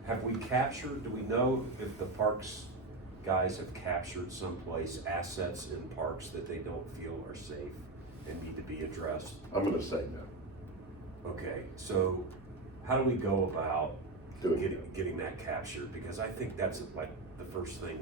have we captured, do we know if the parks guys have captured someplace assets in parks that they don't feel are safe and need to be addressed? I'm gonna say no. Okay, so how do we go about Doing it. getting that captured? Because I think that's like the first thing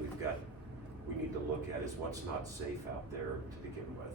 we need to look at is what's not safe out there to begin with.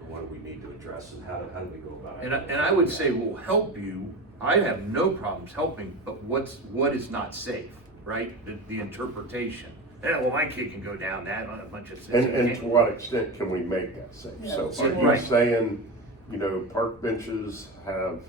Or what do we need to address and how do we go about it? And I would say we'll help you. I have no problems helping, but what is not safe, right? The interpretation. Yeah, well, my kid can go down that on a bunch of. And to what extent can we make that safe? Yeah, So so are you right. saying, you know, park benches have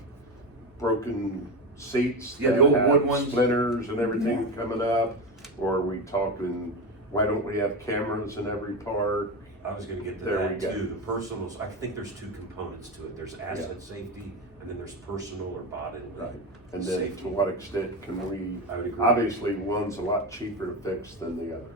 broken seats? Yeah, the that old have wood ones. Splinters and everything coming up? Or are we talking, why don't we have cameras in every park? I was gonna get to There we that go. too, the personal, I think there's two components to it, there's asset safety, and then there's personal or bodily And then safety. to what extent can we, I would agree. obviously, one's a lot cheaper to fix than the other.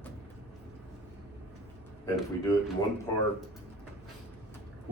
And if we do it in one park,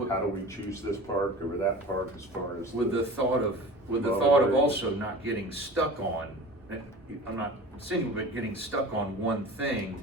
how do we choose this park over that park as far as? With the thought of Monitoring. also not getting stuck on, I'm not single, but getting stuck on one thing,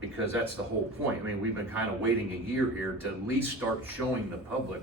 because that's the whole point. I mean, we've been kind of waiting a year here to at least start showing the public,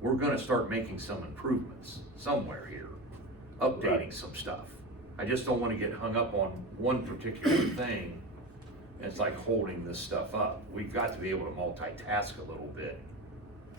we're gonna start making some improvements somewhere here, updating Right. some stuff. I just don't wanna get hung up on one particular thing. It's like holding this stuff up. We've got to be able to multitask a little bit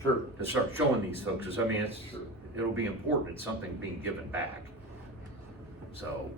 Sure. to start showing these folks, 'cause, I mean, Sure. it'll be important, it's something being given back. So,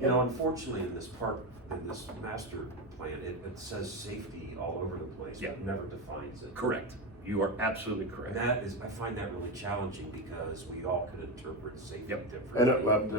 You know, unfortunately, in this park, in this master plan, it says safety all over the place, Yeah. it never defines it. correct, you are absolutely And correct. that is, I find that really challenging because we all could interpret safety Yep. differently. And it left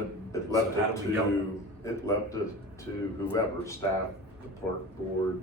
So how it do we go? to whoever, staff, the park board,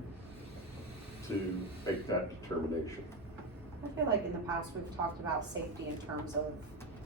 to make that determination. I feel like in the past, we've talked about safety in terms of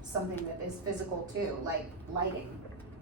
something that is physical too, like lighting.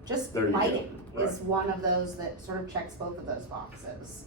Just There you go, lighting is right. one of those that sort of checks both of those boxes.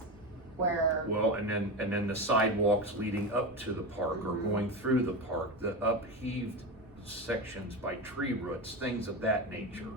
Where, Well, and then the sidewalks leading up to the park or going through the park, the upheaved sections by tree roots, things of that nature.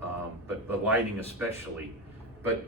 But the lighting especially, but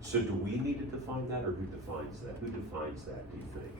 So do we need to define that, or who defines that? Who defines that, do you think?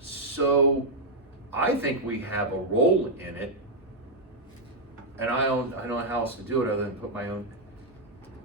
so I think we have a role in it. And I don't know how else to do it other than put my own.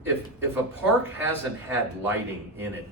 If a park hasn't had lighting in it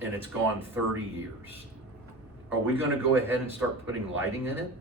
and it's gone 30 years, are we gonna go ahead and start putting lighting in it?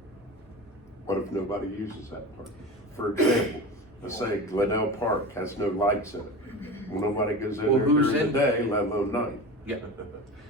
What if nobody uses that park? For example, let's say Glenelg Park has no lights in it. Well, nobody goes in Well, there who's during the in? day, let alone night. Yeah,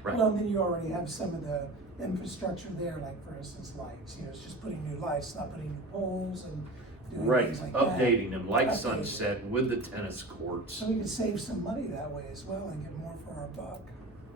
right. Well, then you already have some of the infrastructure there, like for instance, lights, you know, it's just putting new lights, not putting new poles and doing Right, things like that. updating them like Updating. Sunset with the tennis courts. So we could save some money that way as well and get more for our buck.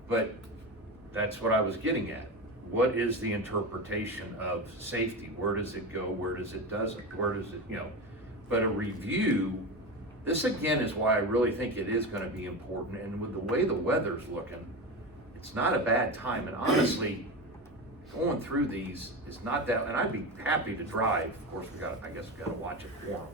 But that's what I was getting at. What is the interpretation of safety? Where does it go? Where does it doesn't? Where does it, you know? But a review, this again is why I really think it is gonna be important. And with the way the weather's looking, it's not a bad time. And honestly, going through these is not that, and I'd be happy to drive. Of course, I guess we gotta watch it for them.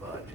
But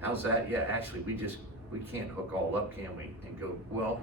how's that? Yeah, actually, we can't hook all up, can we? And go, well,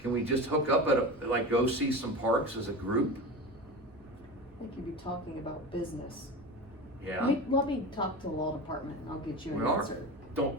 can we just hook up at like go see some parks as a group? I think you'd be talking about business. Yeah, Let me talk to the law department and I'll get you we an are. answer.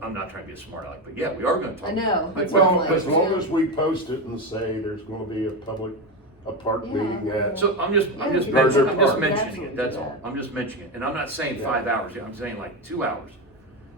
I'm not trying to be a smart aleck, but yeah, we are gonna talk. I know, But- it's but- all but- As long Yeah. as we post it and say there's gonna be a park Yeah. meeting at, So I'm just Yeah, Park. mentioning it, Absolutely, that's all. yeah. I'm just mentioning it. And I'm not saying Yeah. 5 hours, I'm saying like 2 hours.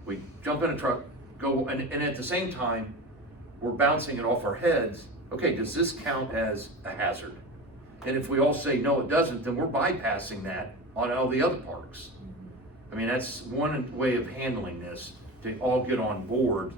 We jump in a truck, go, and at the same time, we're bouncing it off our heads. Okay, does this count as a hazard? And if we all say, no, it doesn't, then we're bypassing that on all the other parks. I mean, that's one way of handling this, to all get on board.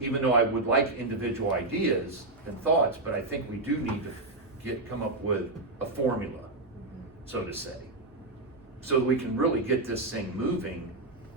Even though I would like individual ideas and thoughts, but I think we do need to come up with a formula, so to say. So that we can really get this thing moving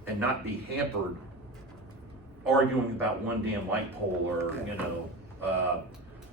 and not be hampered arguing about one damn light pole or, you know,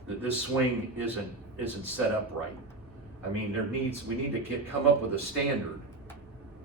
that this swing isn't set up right. I mean, we need to come up with a standard.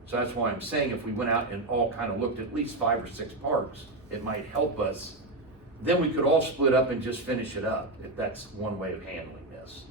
So that's why I'm saying if we went out and all kind of looked at least 5 or 6 parks, it might help us. Then we could all split up and just finish it up, if that's one way of handling this.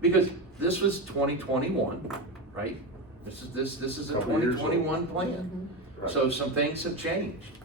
Because this was 2021, right? This is a Couple years old. 2021 plan. Right. So some things have changed.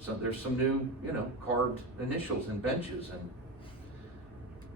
So there's some new, you know, carved initials and benches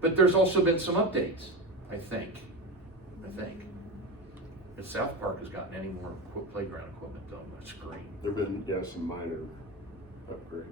but there's also been some updates, I think. If South Park has gotten any more playground equipment on the screen. There've been, yeah, some minor upgrades.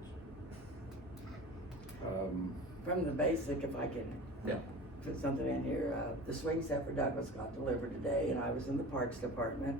From the basic, if I can Yeah. put something in here, the swing set for Douglas got delivered today, and I was in the Parks Department,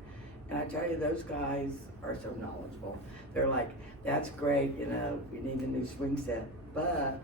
and I tell you, those guys are so knowledgeable. They're like, that's great, you know, we need a new swing set, but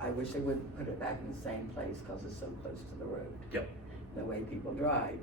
I wish they wouldn't put it back in the same place because it's so close to the road. Yep. The way people drive.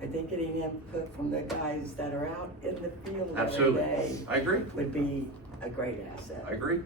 I think getting input from the guys that are out in the field every Absolutely. day I agree. would be a great asset. I agree.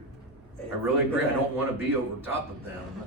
I really agree. I don't want to be over top of them.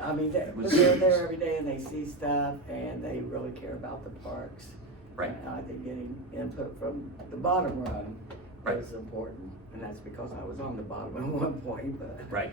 I mean, It was- they're there every day and they see stuff and they really care about the parks. Right. And I think getting input from the bottom run Right. is important, and that's because I was on the bottom at one point, but. Right.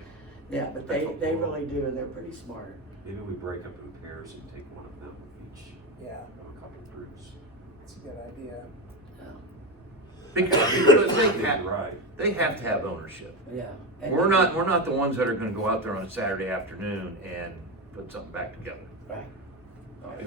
Yeah, but That's they what- really do, and they're pretty smart. Maybe we break up in pairs and take one of them each, Yeah, a couple groups. it's a good idea. Because Right. they have to have ownership. Yeah. And We're they- not the ones that are gonna go out there on a Saturday afternoon and put something back together. Right.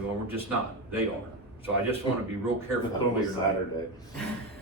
Well, we're just not. They are. So I just wanna be real careful. Not that on we a are not- Saturday,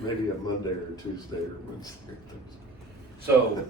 maybe a Monday or Tuesday or Wednesday. So,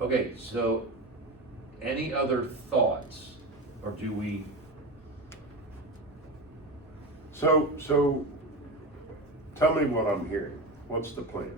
okay, so any other thoughts, or do we? So, tell me what I'm hearing. What's the plan?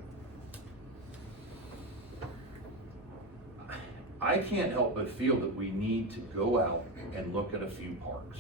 I can't help but feel that we need to go out and look at a few parks.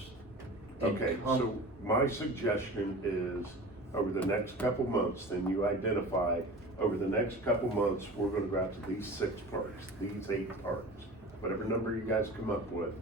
and Okay, come- so my suggestion is, over the next couple months, then you identify, over the next couple months, we're gonna go out to these 6 parks, these 8 parks, whatever number you guys come up with.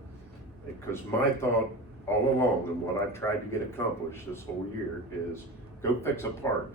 Because my thought all along, and what I've tried to get accomplished this whole year, is go fix a park.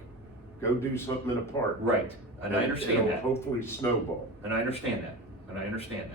Go do something in a park. Right, and I understand It'll that, hopefully snowball. and I understand that, and I understand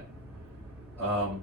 that.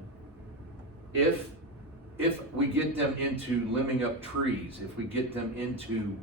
If we get them into limbing up trees, if we get them into,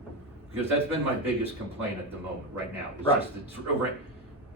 because that's been my biggest complaint at the moment, right now. It's Right. just right.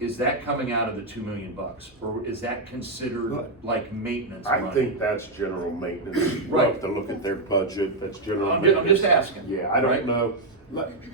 Is that coming out of the $2 million, or is that considered Right. like maintenance I money? think that's general maintenance. You Right. have to look at their budget, that's general I'm maintenance. just asking. Yeah, I right? don't know.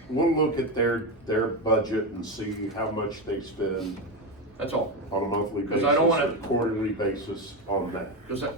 We'll look at their budget and see how much they spend That's all, on a monthly 'Cause basis I don't or wanna- quarterly basis on that. because I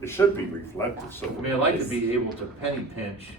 It should be reflected somewhere. mean, I'd like to be able to penny pinch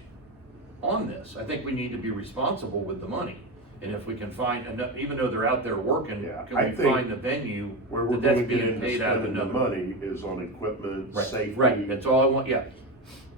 on this. I think we need to be responsible with the money. And if we can find enough, even though they're out there working, Yeah, can I we think find the venue Where we're that that's gonna get being into paid out of spending the another? money is on equipment, Right, safety. right, that's all I want, yeah.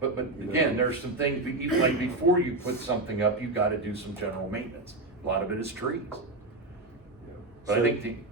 But You again, know. there's some things, like before you put something up, you gotta do some general maintenance. A lot of it is trees. Yeah. But I So- think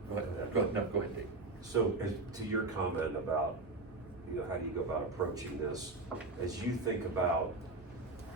go ahead, Dave. So, to your comment about, you know, how do you go about approaching this, as you think about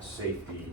safety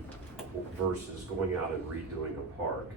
versus going out and redoing a park,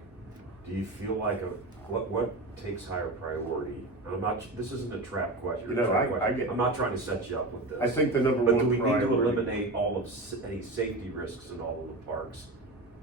do you feel like what takes higher priority? And I'm not, this isn't a trap question. You know, trap I question. get- I'm not trying to set you up with this. I think the number But one do we need to priority. eliminate all of any safety risks in all of the parks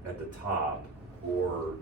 at the top? Or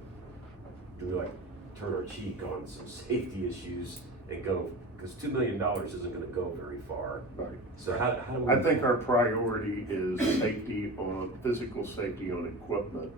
do we like turn our cheek on some safety issues and go, because $2 million isn't gonna go very far. Right. So how do we? I think our priority is safety on, physical safety on equipment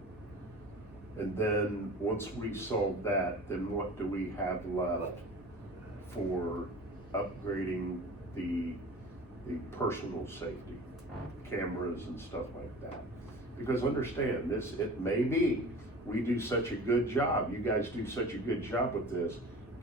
And then, once we solve that, then what do we have left for upgrading the personal safety, cameras and stuff like that? Because understand this, it may be, we do such a good job, you guys do such a good job with this,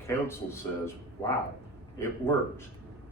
council says, wow, it works.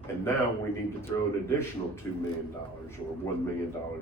And now we need to throw an additional $2 million or $1 million or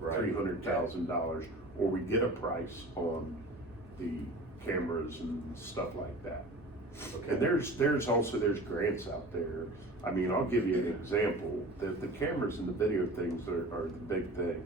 Right. $300,000, or we get a price on the cameras and stuff like that. And there's grants out there. I mean, I'll give you an example. The cameras and the video things are the big thing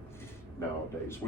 nowadays.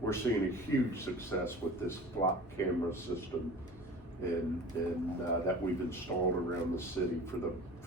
We're seeing a huge success with this flock camera system and that we've installed around the city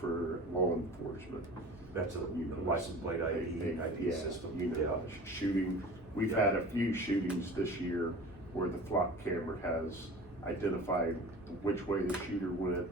for law enforcement. That's a license plate ID Yeah, system. you know, shooting, we've had a few shootings this year where the flock camera has identified which way the shooter went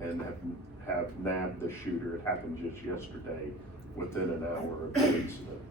and have nabbed the shooter. It happened just yesterday, within an hour of the incident.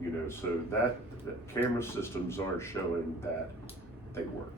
You know, so that camera systems are showing that they work.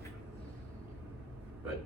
But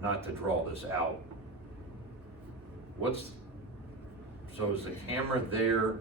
not to draw this out, so is the camera there,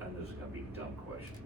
and this is gonna be a dumb question,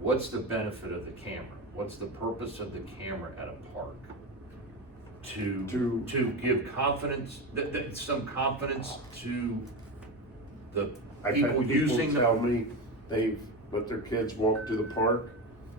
what's the benefit of the camera? What's the purpose of the camera at a park? To give confidence, some confidence to the I've people had using people the. tell me they've let their kids walk to the park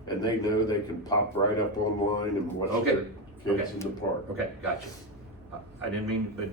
and they know they can pop right up online and watch Okay, their kids okay. in the park. Okay, gotcha. I didn't mean, but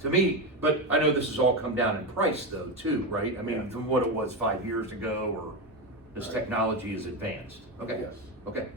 to me, but I know this has all come down in price though, too, right? I mean, Yeah. from what it was 5 years ago, or this Right. technology is advanced. Okay, Yes. okay.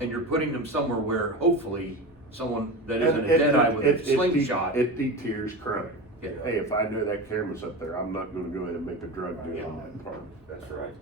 And you're putting them somewhere where hopefully someone that isn't a And dead eye with a slingshot. It deters crime. Yeah. Hey, if I know that camera's up there, I'm not gonna go in and make a drug deal in that park. That's right.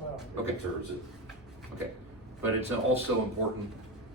Well, Okay. It serves it. Okay, but it's also important,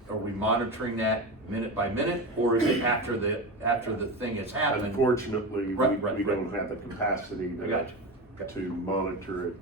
are we monitoring that minute by minute, or is it after the thing has happened? Unfortunately, Right, we don't have the capacity I got you. to monitor it.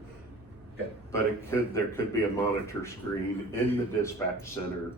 Okay. But there could be a monitor screen in the dispatch center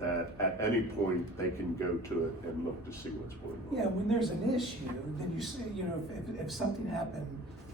that at any point they can go to it and look to see what's going on. yeah, when there's an issue, then you say, you know, if something happened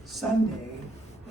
Sunday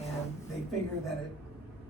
and they figure that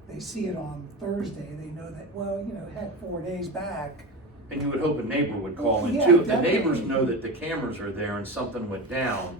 they see it on Thursday, they know that, well, you know, heck, 4 days back. And you would hope a neighbor would call in Yeah, too. If the neighbors definitely. know that the cameras are there and something went down,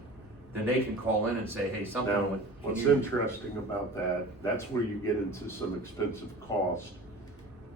then they can call in and say, hey, something Now, went. what's can you-" interesting about that, that's where you get into some expensive cost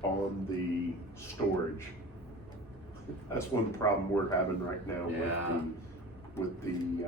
on the storage. That's one problem we're having right now Yeah. with the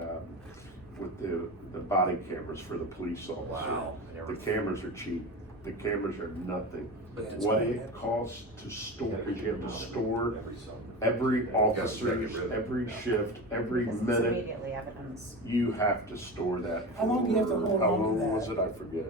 body cameras for the police officer. Wow. The cameras are cheap. The cameras are nothing. But it's What bad. it costs to store, because you have to store Every summer. every officer's, take it with it. every shift, every Because it's minute, immediately evidence. you have to store that. How long do you have to for- hold How on to long was that? it? I forget.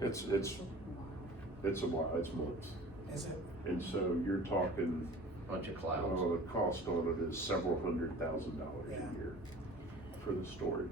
It's a while, it's months. Is it, And so you're talking, Bunch of clouds. the cost on it is several $100,000 Yeah. a year for the storage.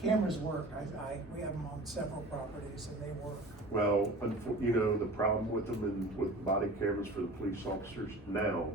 cameras work, we have them on several properties and they work. Well, you know, the problem with them and with body cameras for the police officers now,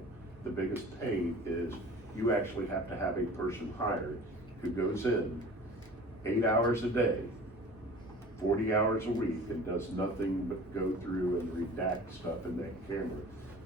the biggest pain is you actually have to have a person hired who goes in 8 hours a day, 40 hours a week, and does nothing but go through and redact stuff in that camera.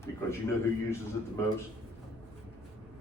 Because you know who uses it the most?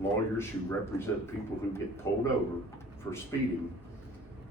Lawyers who represent people who get pulled over for speeding,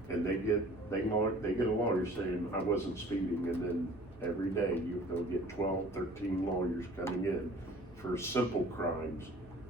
and they get a lawyer saying, I wasn't speeding, and then every day they'll get 12, 13 lawyers coming in for simple crimes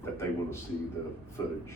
that they wanna see the footage.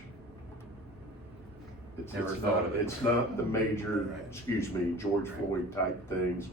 Never thought of it. It's not the major, excuse me, George Floyd type things.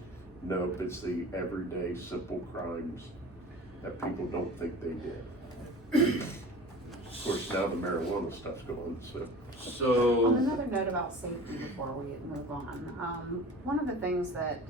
Nope, it's the everyday simple crimes that people don't think they did. Of course, now the marijuana stuff's going, so. On So, another note about safety before we move on, one of the things that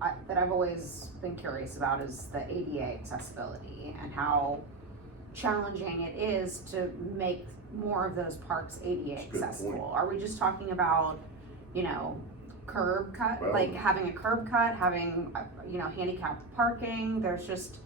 I've always been curious about is the ADA accessibility and how challenging it is to make more of those parks ADA That's a good accessible. point. Are we just talking about, you know, curb cut, Well- like having a curb cut, having, you know, handicap parking, there's just,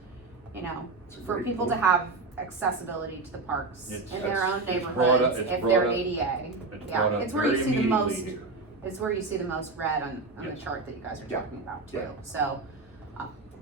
you know, It's a for great people to point. have accessibility to the parks It's- in their own it's brought up- neighborhoods, it's if brought they're up- ADA. It's Yeah, brought up it's where you very see the immediately most, here. it's where you see the most red on the Yes. chart that you guys are Yeah. talking about too. Yeah. So,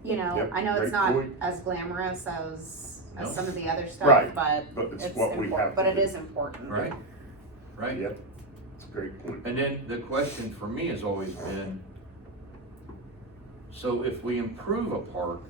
you know, Yep, I know it's great not point. as glamorous as No. some of the other stuff, Right, but but it's it's what we important, have but to it do. is important. Right, right. Yep, it's a great point. And then the question for me has always been, so if we improve a park,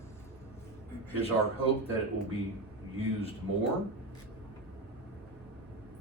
is our hope that it will be used more?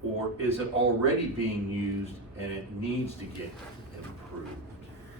Or is it already being used and it needs to get improved?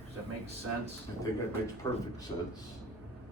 Does that make sense? I think that makes perfect sense.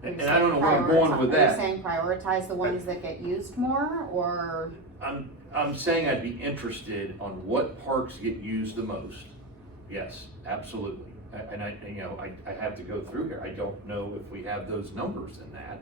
And I don't know where I'm going with Are you that. saying prioritize the ones that get used more, or? I'm saying I'd be interested on what parks get used the most. Yes, absolutely. And I have to go through here. I don't know if we have those numbers in that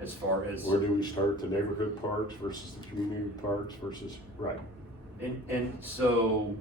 as far as, Where do we start, the neighborhood parks versus the community parks versus, right? and so,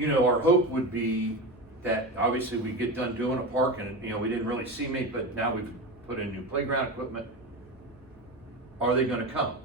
our hope would be that obviously we get done doing a park and, we didn't really see me, but now we've put in new playground equipment. Are they gonna come?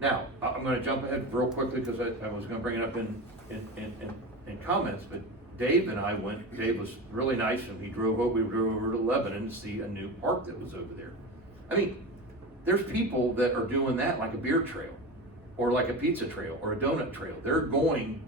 Now, I'm gonna jump ahead real quickly because I was gonna bring it up in comments, but Dave and I went, Dave was really nice and we drove over to Lebanon to see a new park that was over there. I mean, there's people that are doing that like a beer trail or like a pizza trail or a donut trail. They're going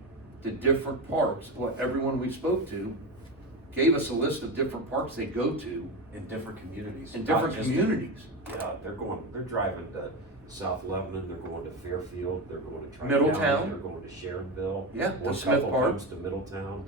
to different parks. What everyone we spoke to gave us a list of different parks they go to In different communities. in not different just communities. Yeah, they're driving to South Lebanon, they're going to Fairfield, they're going to Middletown. Tri-County, they're going to Sharonville. Yeah, One to Smith couple Park. comes to Middletown.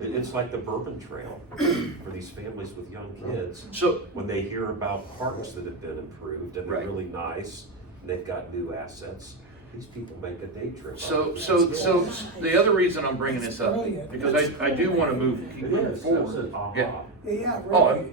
It's like the Bourbon Trail for these families with young kids. So, When they hear about parks that have been improved and they're Right. really nice, and they've got new assets, these people make a day trip. so, out of so, it. so the other reason I'm bringing this up, Brilliant. because That's I do cool. want to keep It moving is, that was forward. an aha. Yeah. Yeah, Oh, really.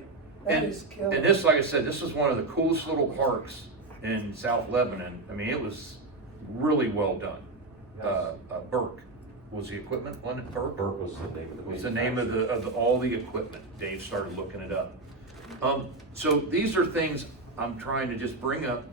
That And, is killer. and this, like I said, this was one of the coolest little parks in South Lebanon. I mean, it was really well done. Burke was the equipment one at Burke? Burke was the name of the Was the name of all the equipment. Dave started looking it up. So these are things I'm trying to just bring up.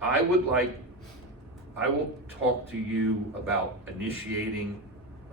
I will talk to you about initiating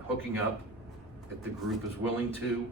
hooking up if the group is willing to.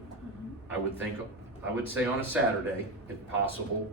I would say on a Saturday, if possible,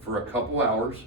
for a couple hours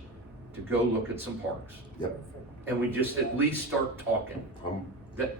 to go look at some parks. Yep. And we just at least start talking. Um,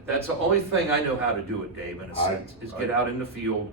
That's the only thing I know how to do it, Dave, in a I- sense, is get out in the field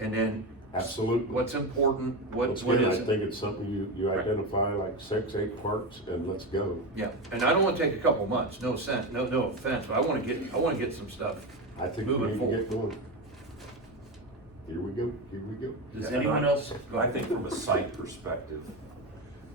and then Absolutely. what's important, what Once again, I isn't. think it's something you Right. identify like 6, 8 parks and let's go. Yeah, and I don't wanna take a couple months, no offense, but I wanna get some stuff. I think we Moving need to forward. get going. Here we go. Does Yeah, anyone and else? Go I ahead. think from a site perspective,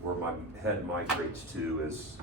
where my head migrates to is,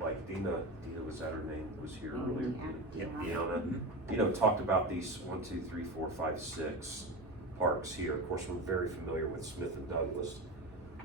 like Dina, was that her name, was here earlier? Yeah. Deanna, talked about these 1, 2, 3, 4, 5, 6 parks here. Of course, we're very familiar with Smith and Douglas.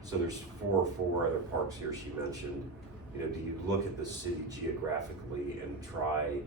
So there's four other parks here she mentioned. Do you look at the city geographically and try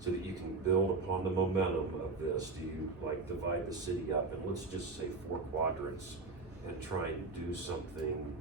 so that you can build upon the momentum of this? Do you divide the city up and let's just say 4 quadrants and try and do something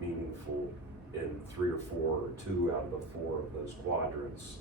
meaningful in 3 or 4 or 2 out of the 4 of those quadrants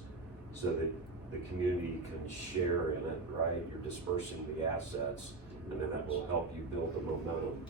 so that the community can share in it, right? You're dispersing the assets and then that will help you build the momentum.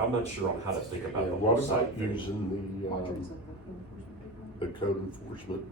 I'm not sure on how to think about Yeah, the what whole site about thing. using Quadrants of the code enforcement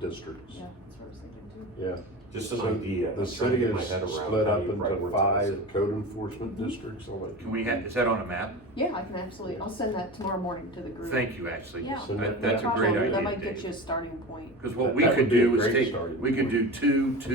districts? Yeah, that's what I was thinking too. Yeah. Just an So idea. The I'm trying to city get my is head around split how up you into prioritize 5 it. code enforcement districts. I'll let Can we is that on a map? Yeah, I can absolutely, I'll send that tomorrow morning to the group. Thank you, actually. Yeah. Send that That's a back. great idea, That might Dave. get you a starting point. Cause what That we would could be a do is great take, starting we could point. do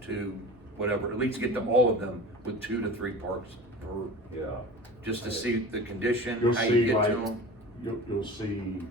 two, whatever, at least get to all of them with 2 to 3 parks per, Yeah. just to see the condition, You'll how you see get to like, them. you'll see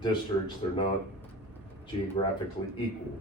districts, they're not geographically equal.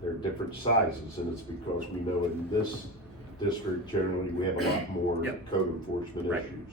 They're different sizes, and it's because we know in this district, generally, we have a lot more Yep. code enforcement Right. issues.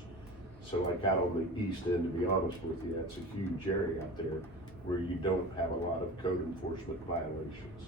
So like out on the east end, to be honest with you, that's a huge area out there where you don't have a lot of code enforcement violations.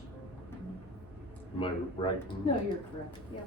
Am I right? No, you're correct, yeah.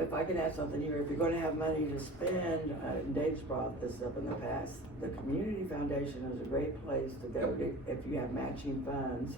If I can add something here, if you're gonna have money to spend, and Dave's brought this up in the past, the community foundation is a great place to go to if you have matching funds.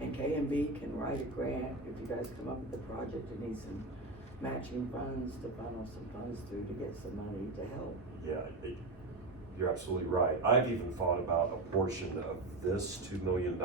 And KMB can write a grant if you guys come up with a project that needs some matching funds to funnel some funds through to get some money to help. Yeah, you're absolutely right. I've even thought about a portion of this $2 million,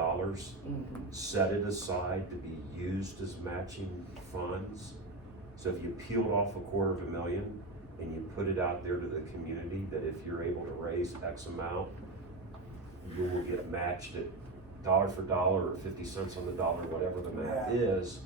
set it aside to be used as matching funds. So if you peeled off $250,000 and you put it out there to the community, that if you're able to raise X amount, you will get matched at dollar for dollar or 50 cents on the dollar, whatever the math is.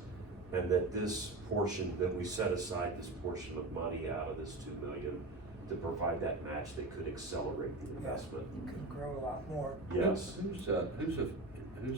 And that this portion, that we set aside this portion of money out of this $2 million to provide that match that could accelerate the investment. You can grow a lot more. Yes. Who's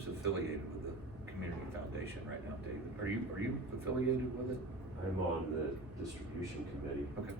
affiliated with the community foundation right now, David? Are you affiliated with it? I'm on the distribution committee. Okay.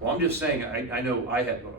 Well, I'm just saying, I know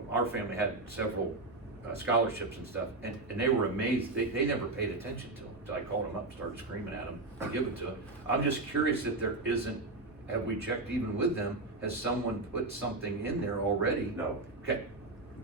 our family had several scholarships and stuff, and they were amazed, they never paid attention to them, until I called them up and started screaming at them to give it to them. I'm just curious if there isn't, have we checked even with them, has someone put something in there already? No, Okay.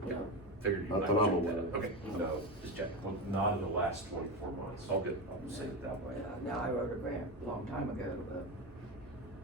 No. Figured you Not might that have I'm checked aware that. of. Okay, no, just checking. well, not in the last 24 months. All good. I'll say it that way. Now I wrote a grant a long time ago,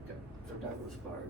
Okay. for Douglas Park,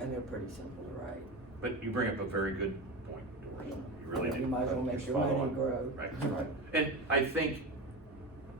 and they're pretty simple to write. But you bring up a very good point, Doris. You really do. You might as well make You're your spot money on. grow. Right. And I think,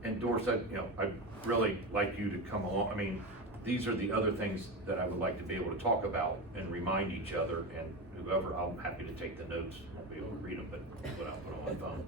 and Doris, I'd really like you to come along. I mean, these are the other things that I would like to be able to talk about and remind each other, and whoever, I'm happy to take the notes. Won't be able to read them, but I'll put them on my phone.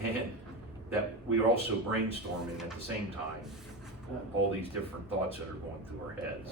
And that we are also brainstorming at the same time, all these different thoughts that are going through our heads.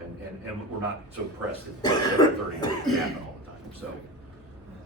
And we're not so pressed at 7:30 to happen all the time. So,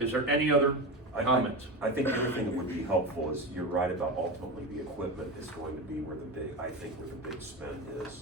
is there any other comments? I think the other thing that would be helpful is, you're right about ultimately the equipment is going to be where the big spend is.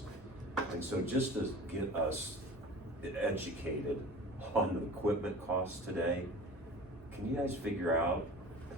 And so just to get us educated on the equipment costs today, can you guys figure out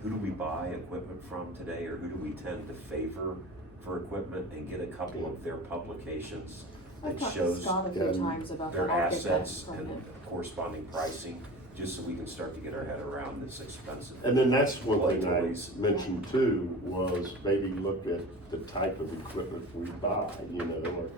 who do we buy equipment from today, or who do we tend to favor for equipment, and get a couple of their publications I've that talked to shows Scott a few times about the their market assets from and it. corresponding pricing, just so we can start to get our head around this expensive. And then that's one thing I Toys. mentioned too, was maybe look at the type of equipment we buy, or,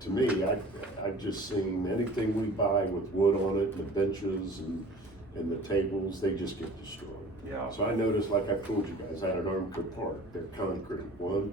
to me, I've just seen anything we buy with wood on it, the benches and the tables, they just get destroyed. Yeah. So I noticed, like I told you guys, out at Armco Park, they're concrete. One,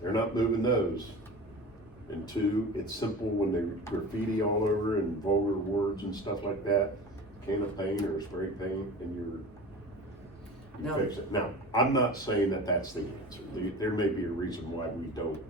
they're not moving those. And two, it's simple when they graffiti all over and vulgar words and stuff like that, can of paint or spray paint, and you No. fix it. Now, I'm not saying that that's the answer. There may be a reason why we don't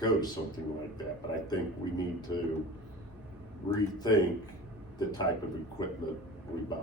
go to something like that, but I think we need to rethink the type of equipment we buy.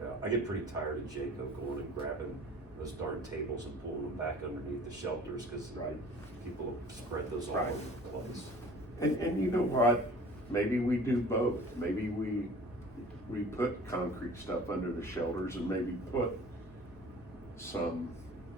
Yeah, I get pretty tired of Jacob going and grabbing those darn tables and pulling them back underneath the shelters, because people spread those all over the place. And you know what? Maybe we do both. Maybe we put concrete stuff under the shelters, and maybe put some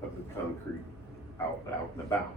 of the concrete out and about.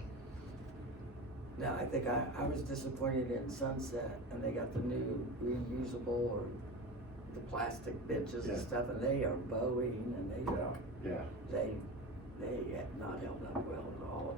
Now, I think I was disappointed in Sunset, and they got the new reusable or the plastic benches and Yeah. stuff, and they are bowing, and Yeah. they have not held up well at all.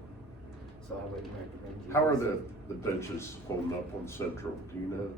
So I wouldn't recommend you. How are the benches holding up on Central? Do you know?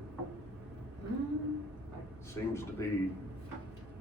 Seems to be,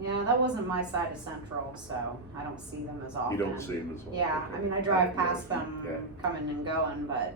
Yeah, that wasn't my side of Central, so I don't see them as often. you don't see them as often. Yeah, I mean, I drive past them Yeah. coming and going, but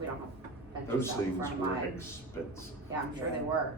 we don't have benches Those out in things front of were mine. expensive. Yeah, I'm sure Yeah. they were.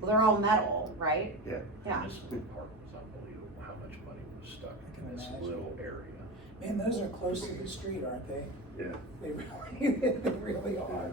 Well, they're all metal, right? Yeah. Yeah. This park was unbelievable, how much money was stuck I in can this imagine. little area. Man, those are close to the street, aren't they? Yeah. They really, they really are.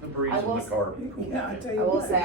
The breeze I in will the car. Yeah, I tell I you will what. say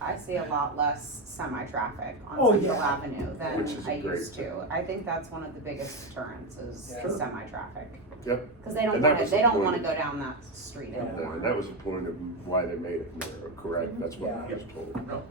I see a lot less semi-traffic on Oh, Central yeah. Avenue than Which is I great used to. I think that's one of the biggest deterrents is Yeah. the Sure. semi-traffic. Yep. Cause they don't And that wanna, was the they don't point. wanna go down that street Yeah. anymore. And that was the point of why they made it narrow, correct? That's what I Yeah. was told. No,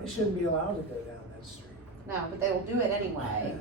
They shouldn't be allowed to go down that street. No, but they will do it anyway.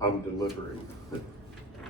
I'm delivering.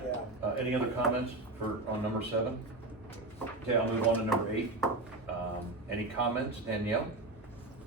Yeah. any other comments? on number 7? Okay, I'll move on to number 8. Any comments, Danielle?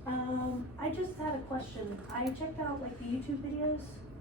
I just had a question. I checked out like the YouTube videos,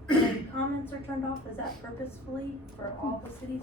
and comments are turned off. Is that purposefully for all the cities?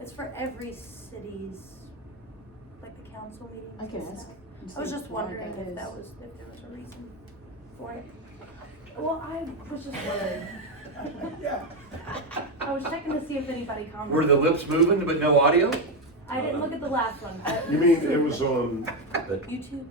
It's for every city's, like the council meetings I can and ask. stuff. I was just wondering if there was a reason for it. Well, I was just wondering. Yeah. I was checking to see if anybody commented. Were the lips moving but no audio? I didn't look at the last one. You mean it was on, YouTube?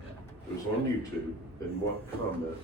it was on YouTube, and what comments?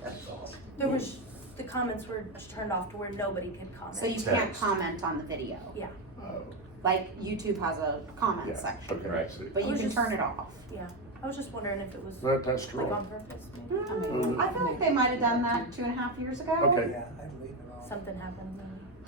There was, the comments were turned off to where nobody could comment. So you can't Text. comment on the video. Yeah, Oh, Like YouTube has a comment yeah, section, okay, I Right. see. but you I was can just- turn it off. yeah. I was just wondering if it was That's like true. on purpose, maybe. Mhm. I feel like they might have done that 2.5 years ago. Okay. Yeah, I believe it all. Something happened.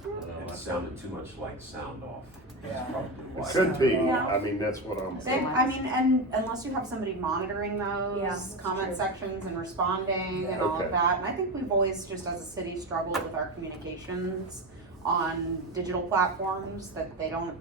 It sounded too much like sound off. Yeah. Probably It why. could be, Yeah. I mean, that's what I'm They, saying. I mean, and unless you have somebody monitoring Yeah, those that's comment true. sections and responding and Yeah. all of Okay. that, and I think we've always, just as a city, struggled with our communications on digital platforms, that they don't,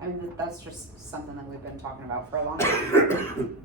I mean, that's just something that we've been talking about for a long time.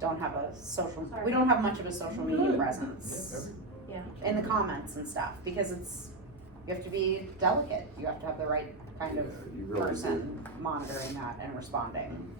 Don't have a social, we don't have much of a social media presence Yeah. in the comments and stuff, because it's, you have to be delicate, you have to have the right kind of Yeah, you really do. person monitoring that and responding.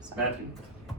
So- Matthew?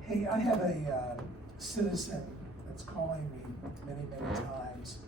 Hey, I have a citizen that's calling me many, many times,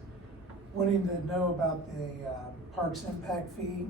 wanting to know about the parks impact fee.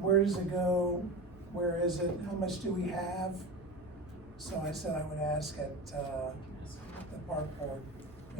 Where does it go? Where is it? How much do we have? So I said I would ask at the park board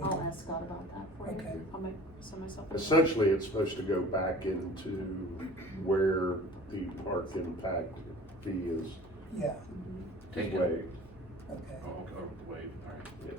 I'll meeting. ask Scott about that for you. Okay. I'll make some myself. Essentially, it's supposed to go back into where the park impact fee is Yeah, Take it. waived. okay. Oh, okay, wait, all right.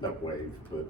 Not waived, but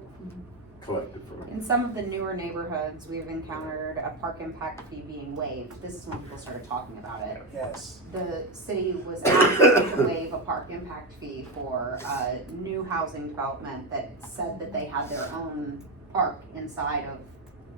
collected from In some of the newer neighborhoods, we've encountered a park impact fee being waived. This is when people started talking about it. Yes, The city was asking to waive a park impact fee for a new housing development that said that they had their own park inside of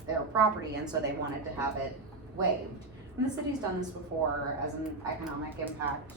their property, and so they wanted to have it waived. And the city's done this before as an economic impact,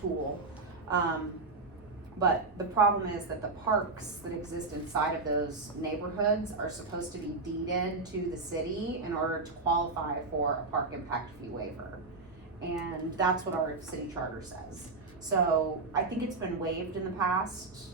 tool. But the problem is that the parks that exist inside of those neighborhoods are supposed to be deeded to the city in order to qualify for a park impact fee waiver. And that's what our city charter says. So I think it's been waived in the past,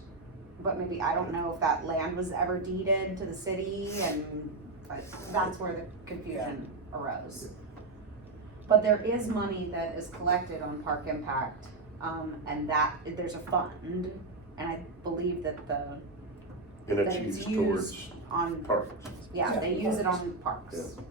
but maybe, I don't know if that land was ever deeded to the city, and that's where the confusion arose. But there is money that is collected on park impact, and that, there's a fund, and I believe that And it's that it's used used towards on, parks. yeah, Yeah, they use it parks. on parks. Yeah.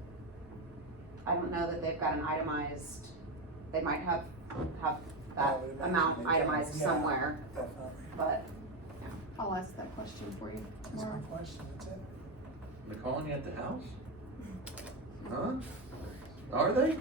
I don't know that they've got an itemized, they might have that I would imagine amount they do. itemized Yeah. somewhere, definitely. but I'll ask that question for you That's my tomorrow. question, that's it. They're calling you at the house? Huh? Are they?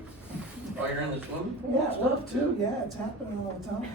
While you're in the swimming pool Yeah, and well, stuff too? Yeah, it's happening all the time.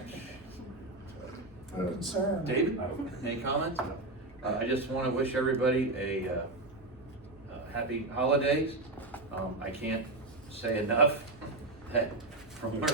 I'm concerned. David, any comments? I just wanna wish everybody a happy holidays. I can't say enough that from where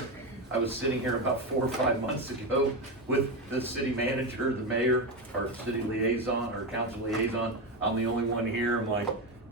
I was sitting here about 4 or 5 months ago with the city manager, the mayor, our city liaison, our council liaison, I'm the only one here, I'm like,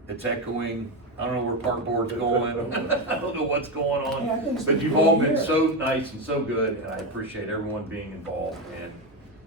it's echoing, I don't know where park board's going, I don't know what's going Yeah, I think on. it's But been you've a all good been year. so nice and so good, and I appreciate everyone being involved, and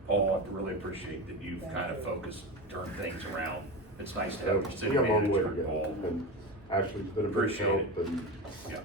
Paul, I really appreciate that you've Thank kind of you. focused, turned things around. It's nice to have your We city have a long way manager to go, involved. and Ashley's been a big Appreciate help, and, Yeah.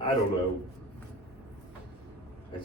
I don't know. I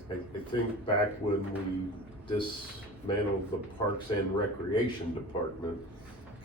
think back when we dismantled the Parks and Recreation Department,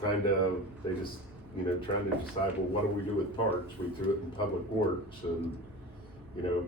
kind of, they just, trying to decide, well, what do we do with parks? We threw it in Public Works, and,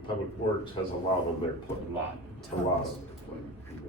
Public Works has a lot on their plate. A lot. A lot on their plate.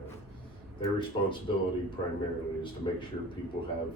Their responsibility primarily is to make sure people have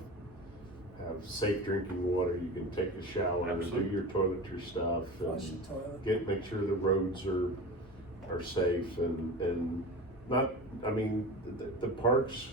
safe drinking water, you can take a shower, do Absolutely. your toiletry stuff, Flush and the toilet. make sure the roads are safe, and not, I mean, the parks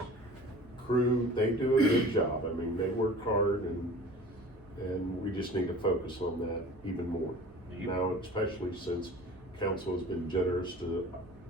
crew, they do a good job. I mean, they work hard and we just need to focus on that even more. You- Now, especially since council has been generous to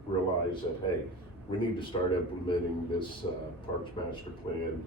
realize that, hey, we need to start implementing this, Parks Master Plan,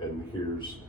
and here's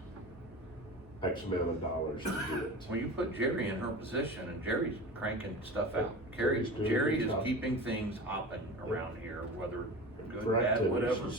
X amount of dollars to do it. Well, you put Jerry in her position, and Jerry's cranking stuff out. Jerry's doing a Jerry good is job. keeping things hopping around here, whether good, For bad, activities, whatever.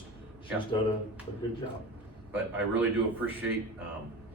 She's done a good job. But I really do appreciate,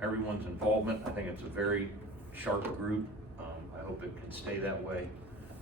everyone's involvement. I think it's a very sharp group. I hope it can stay that way,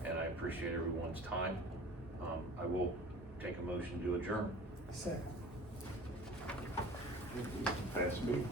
and I appreciate everyone's time. I will take a motion to adjourn. Second. Pass me.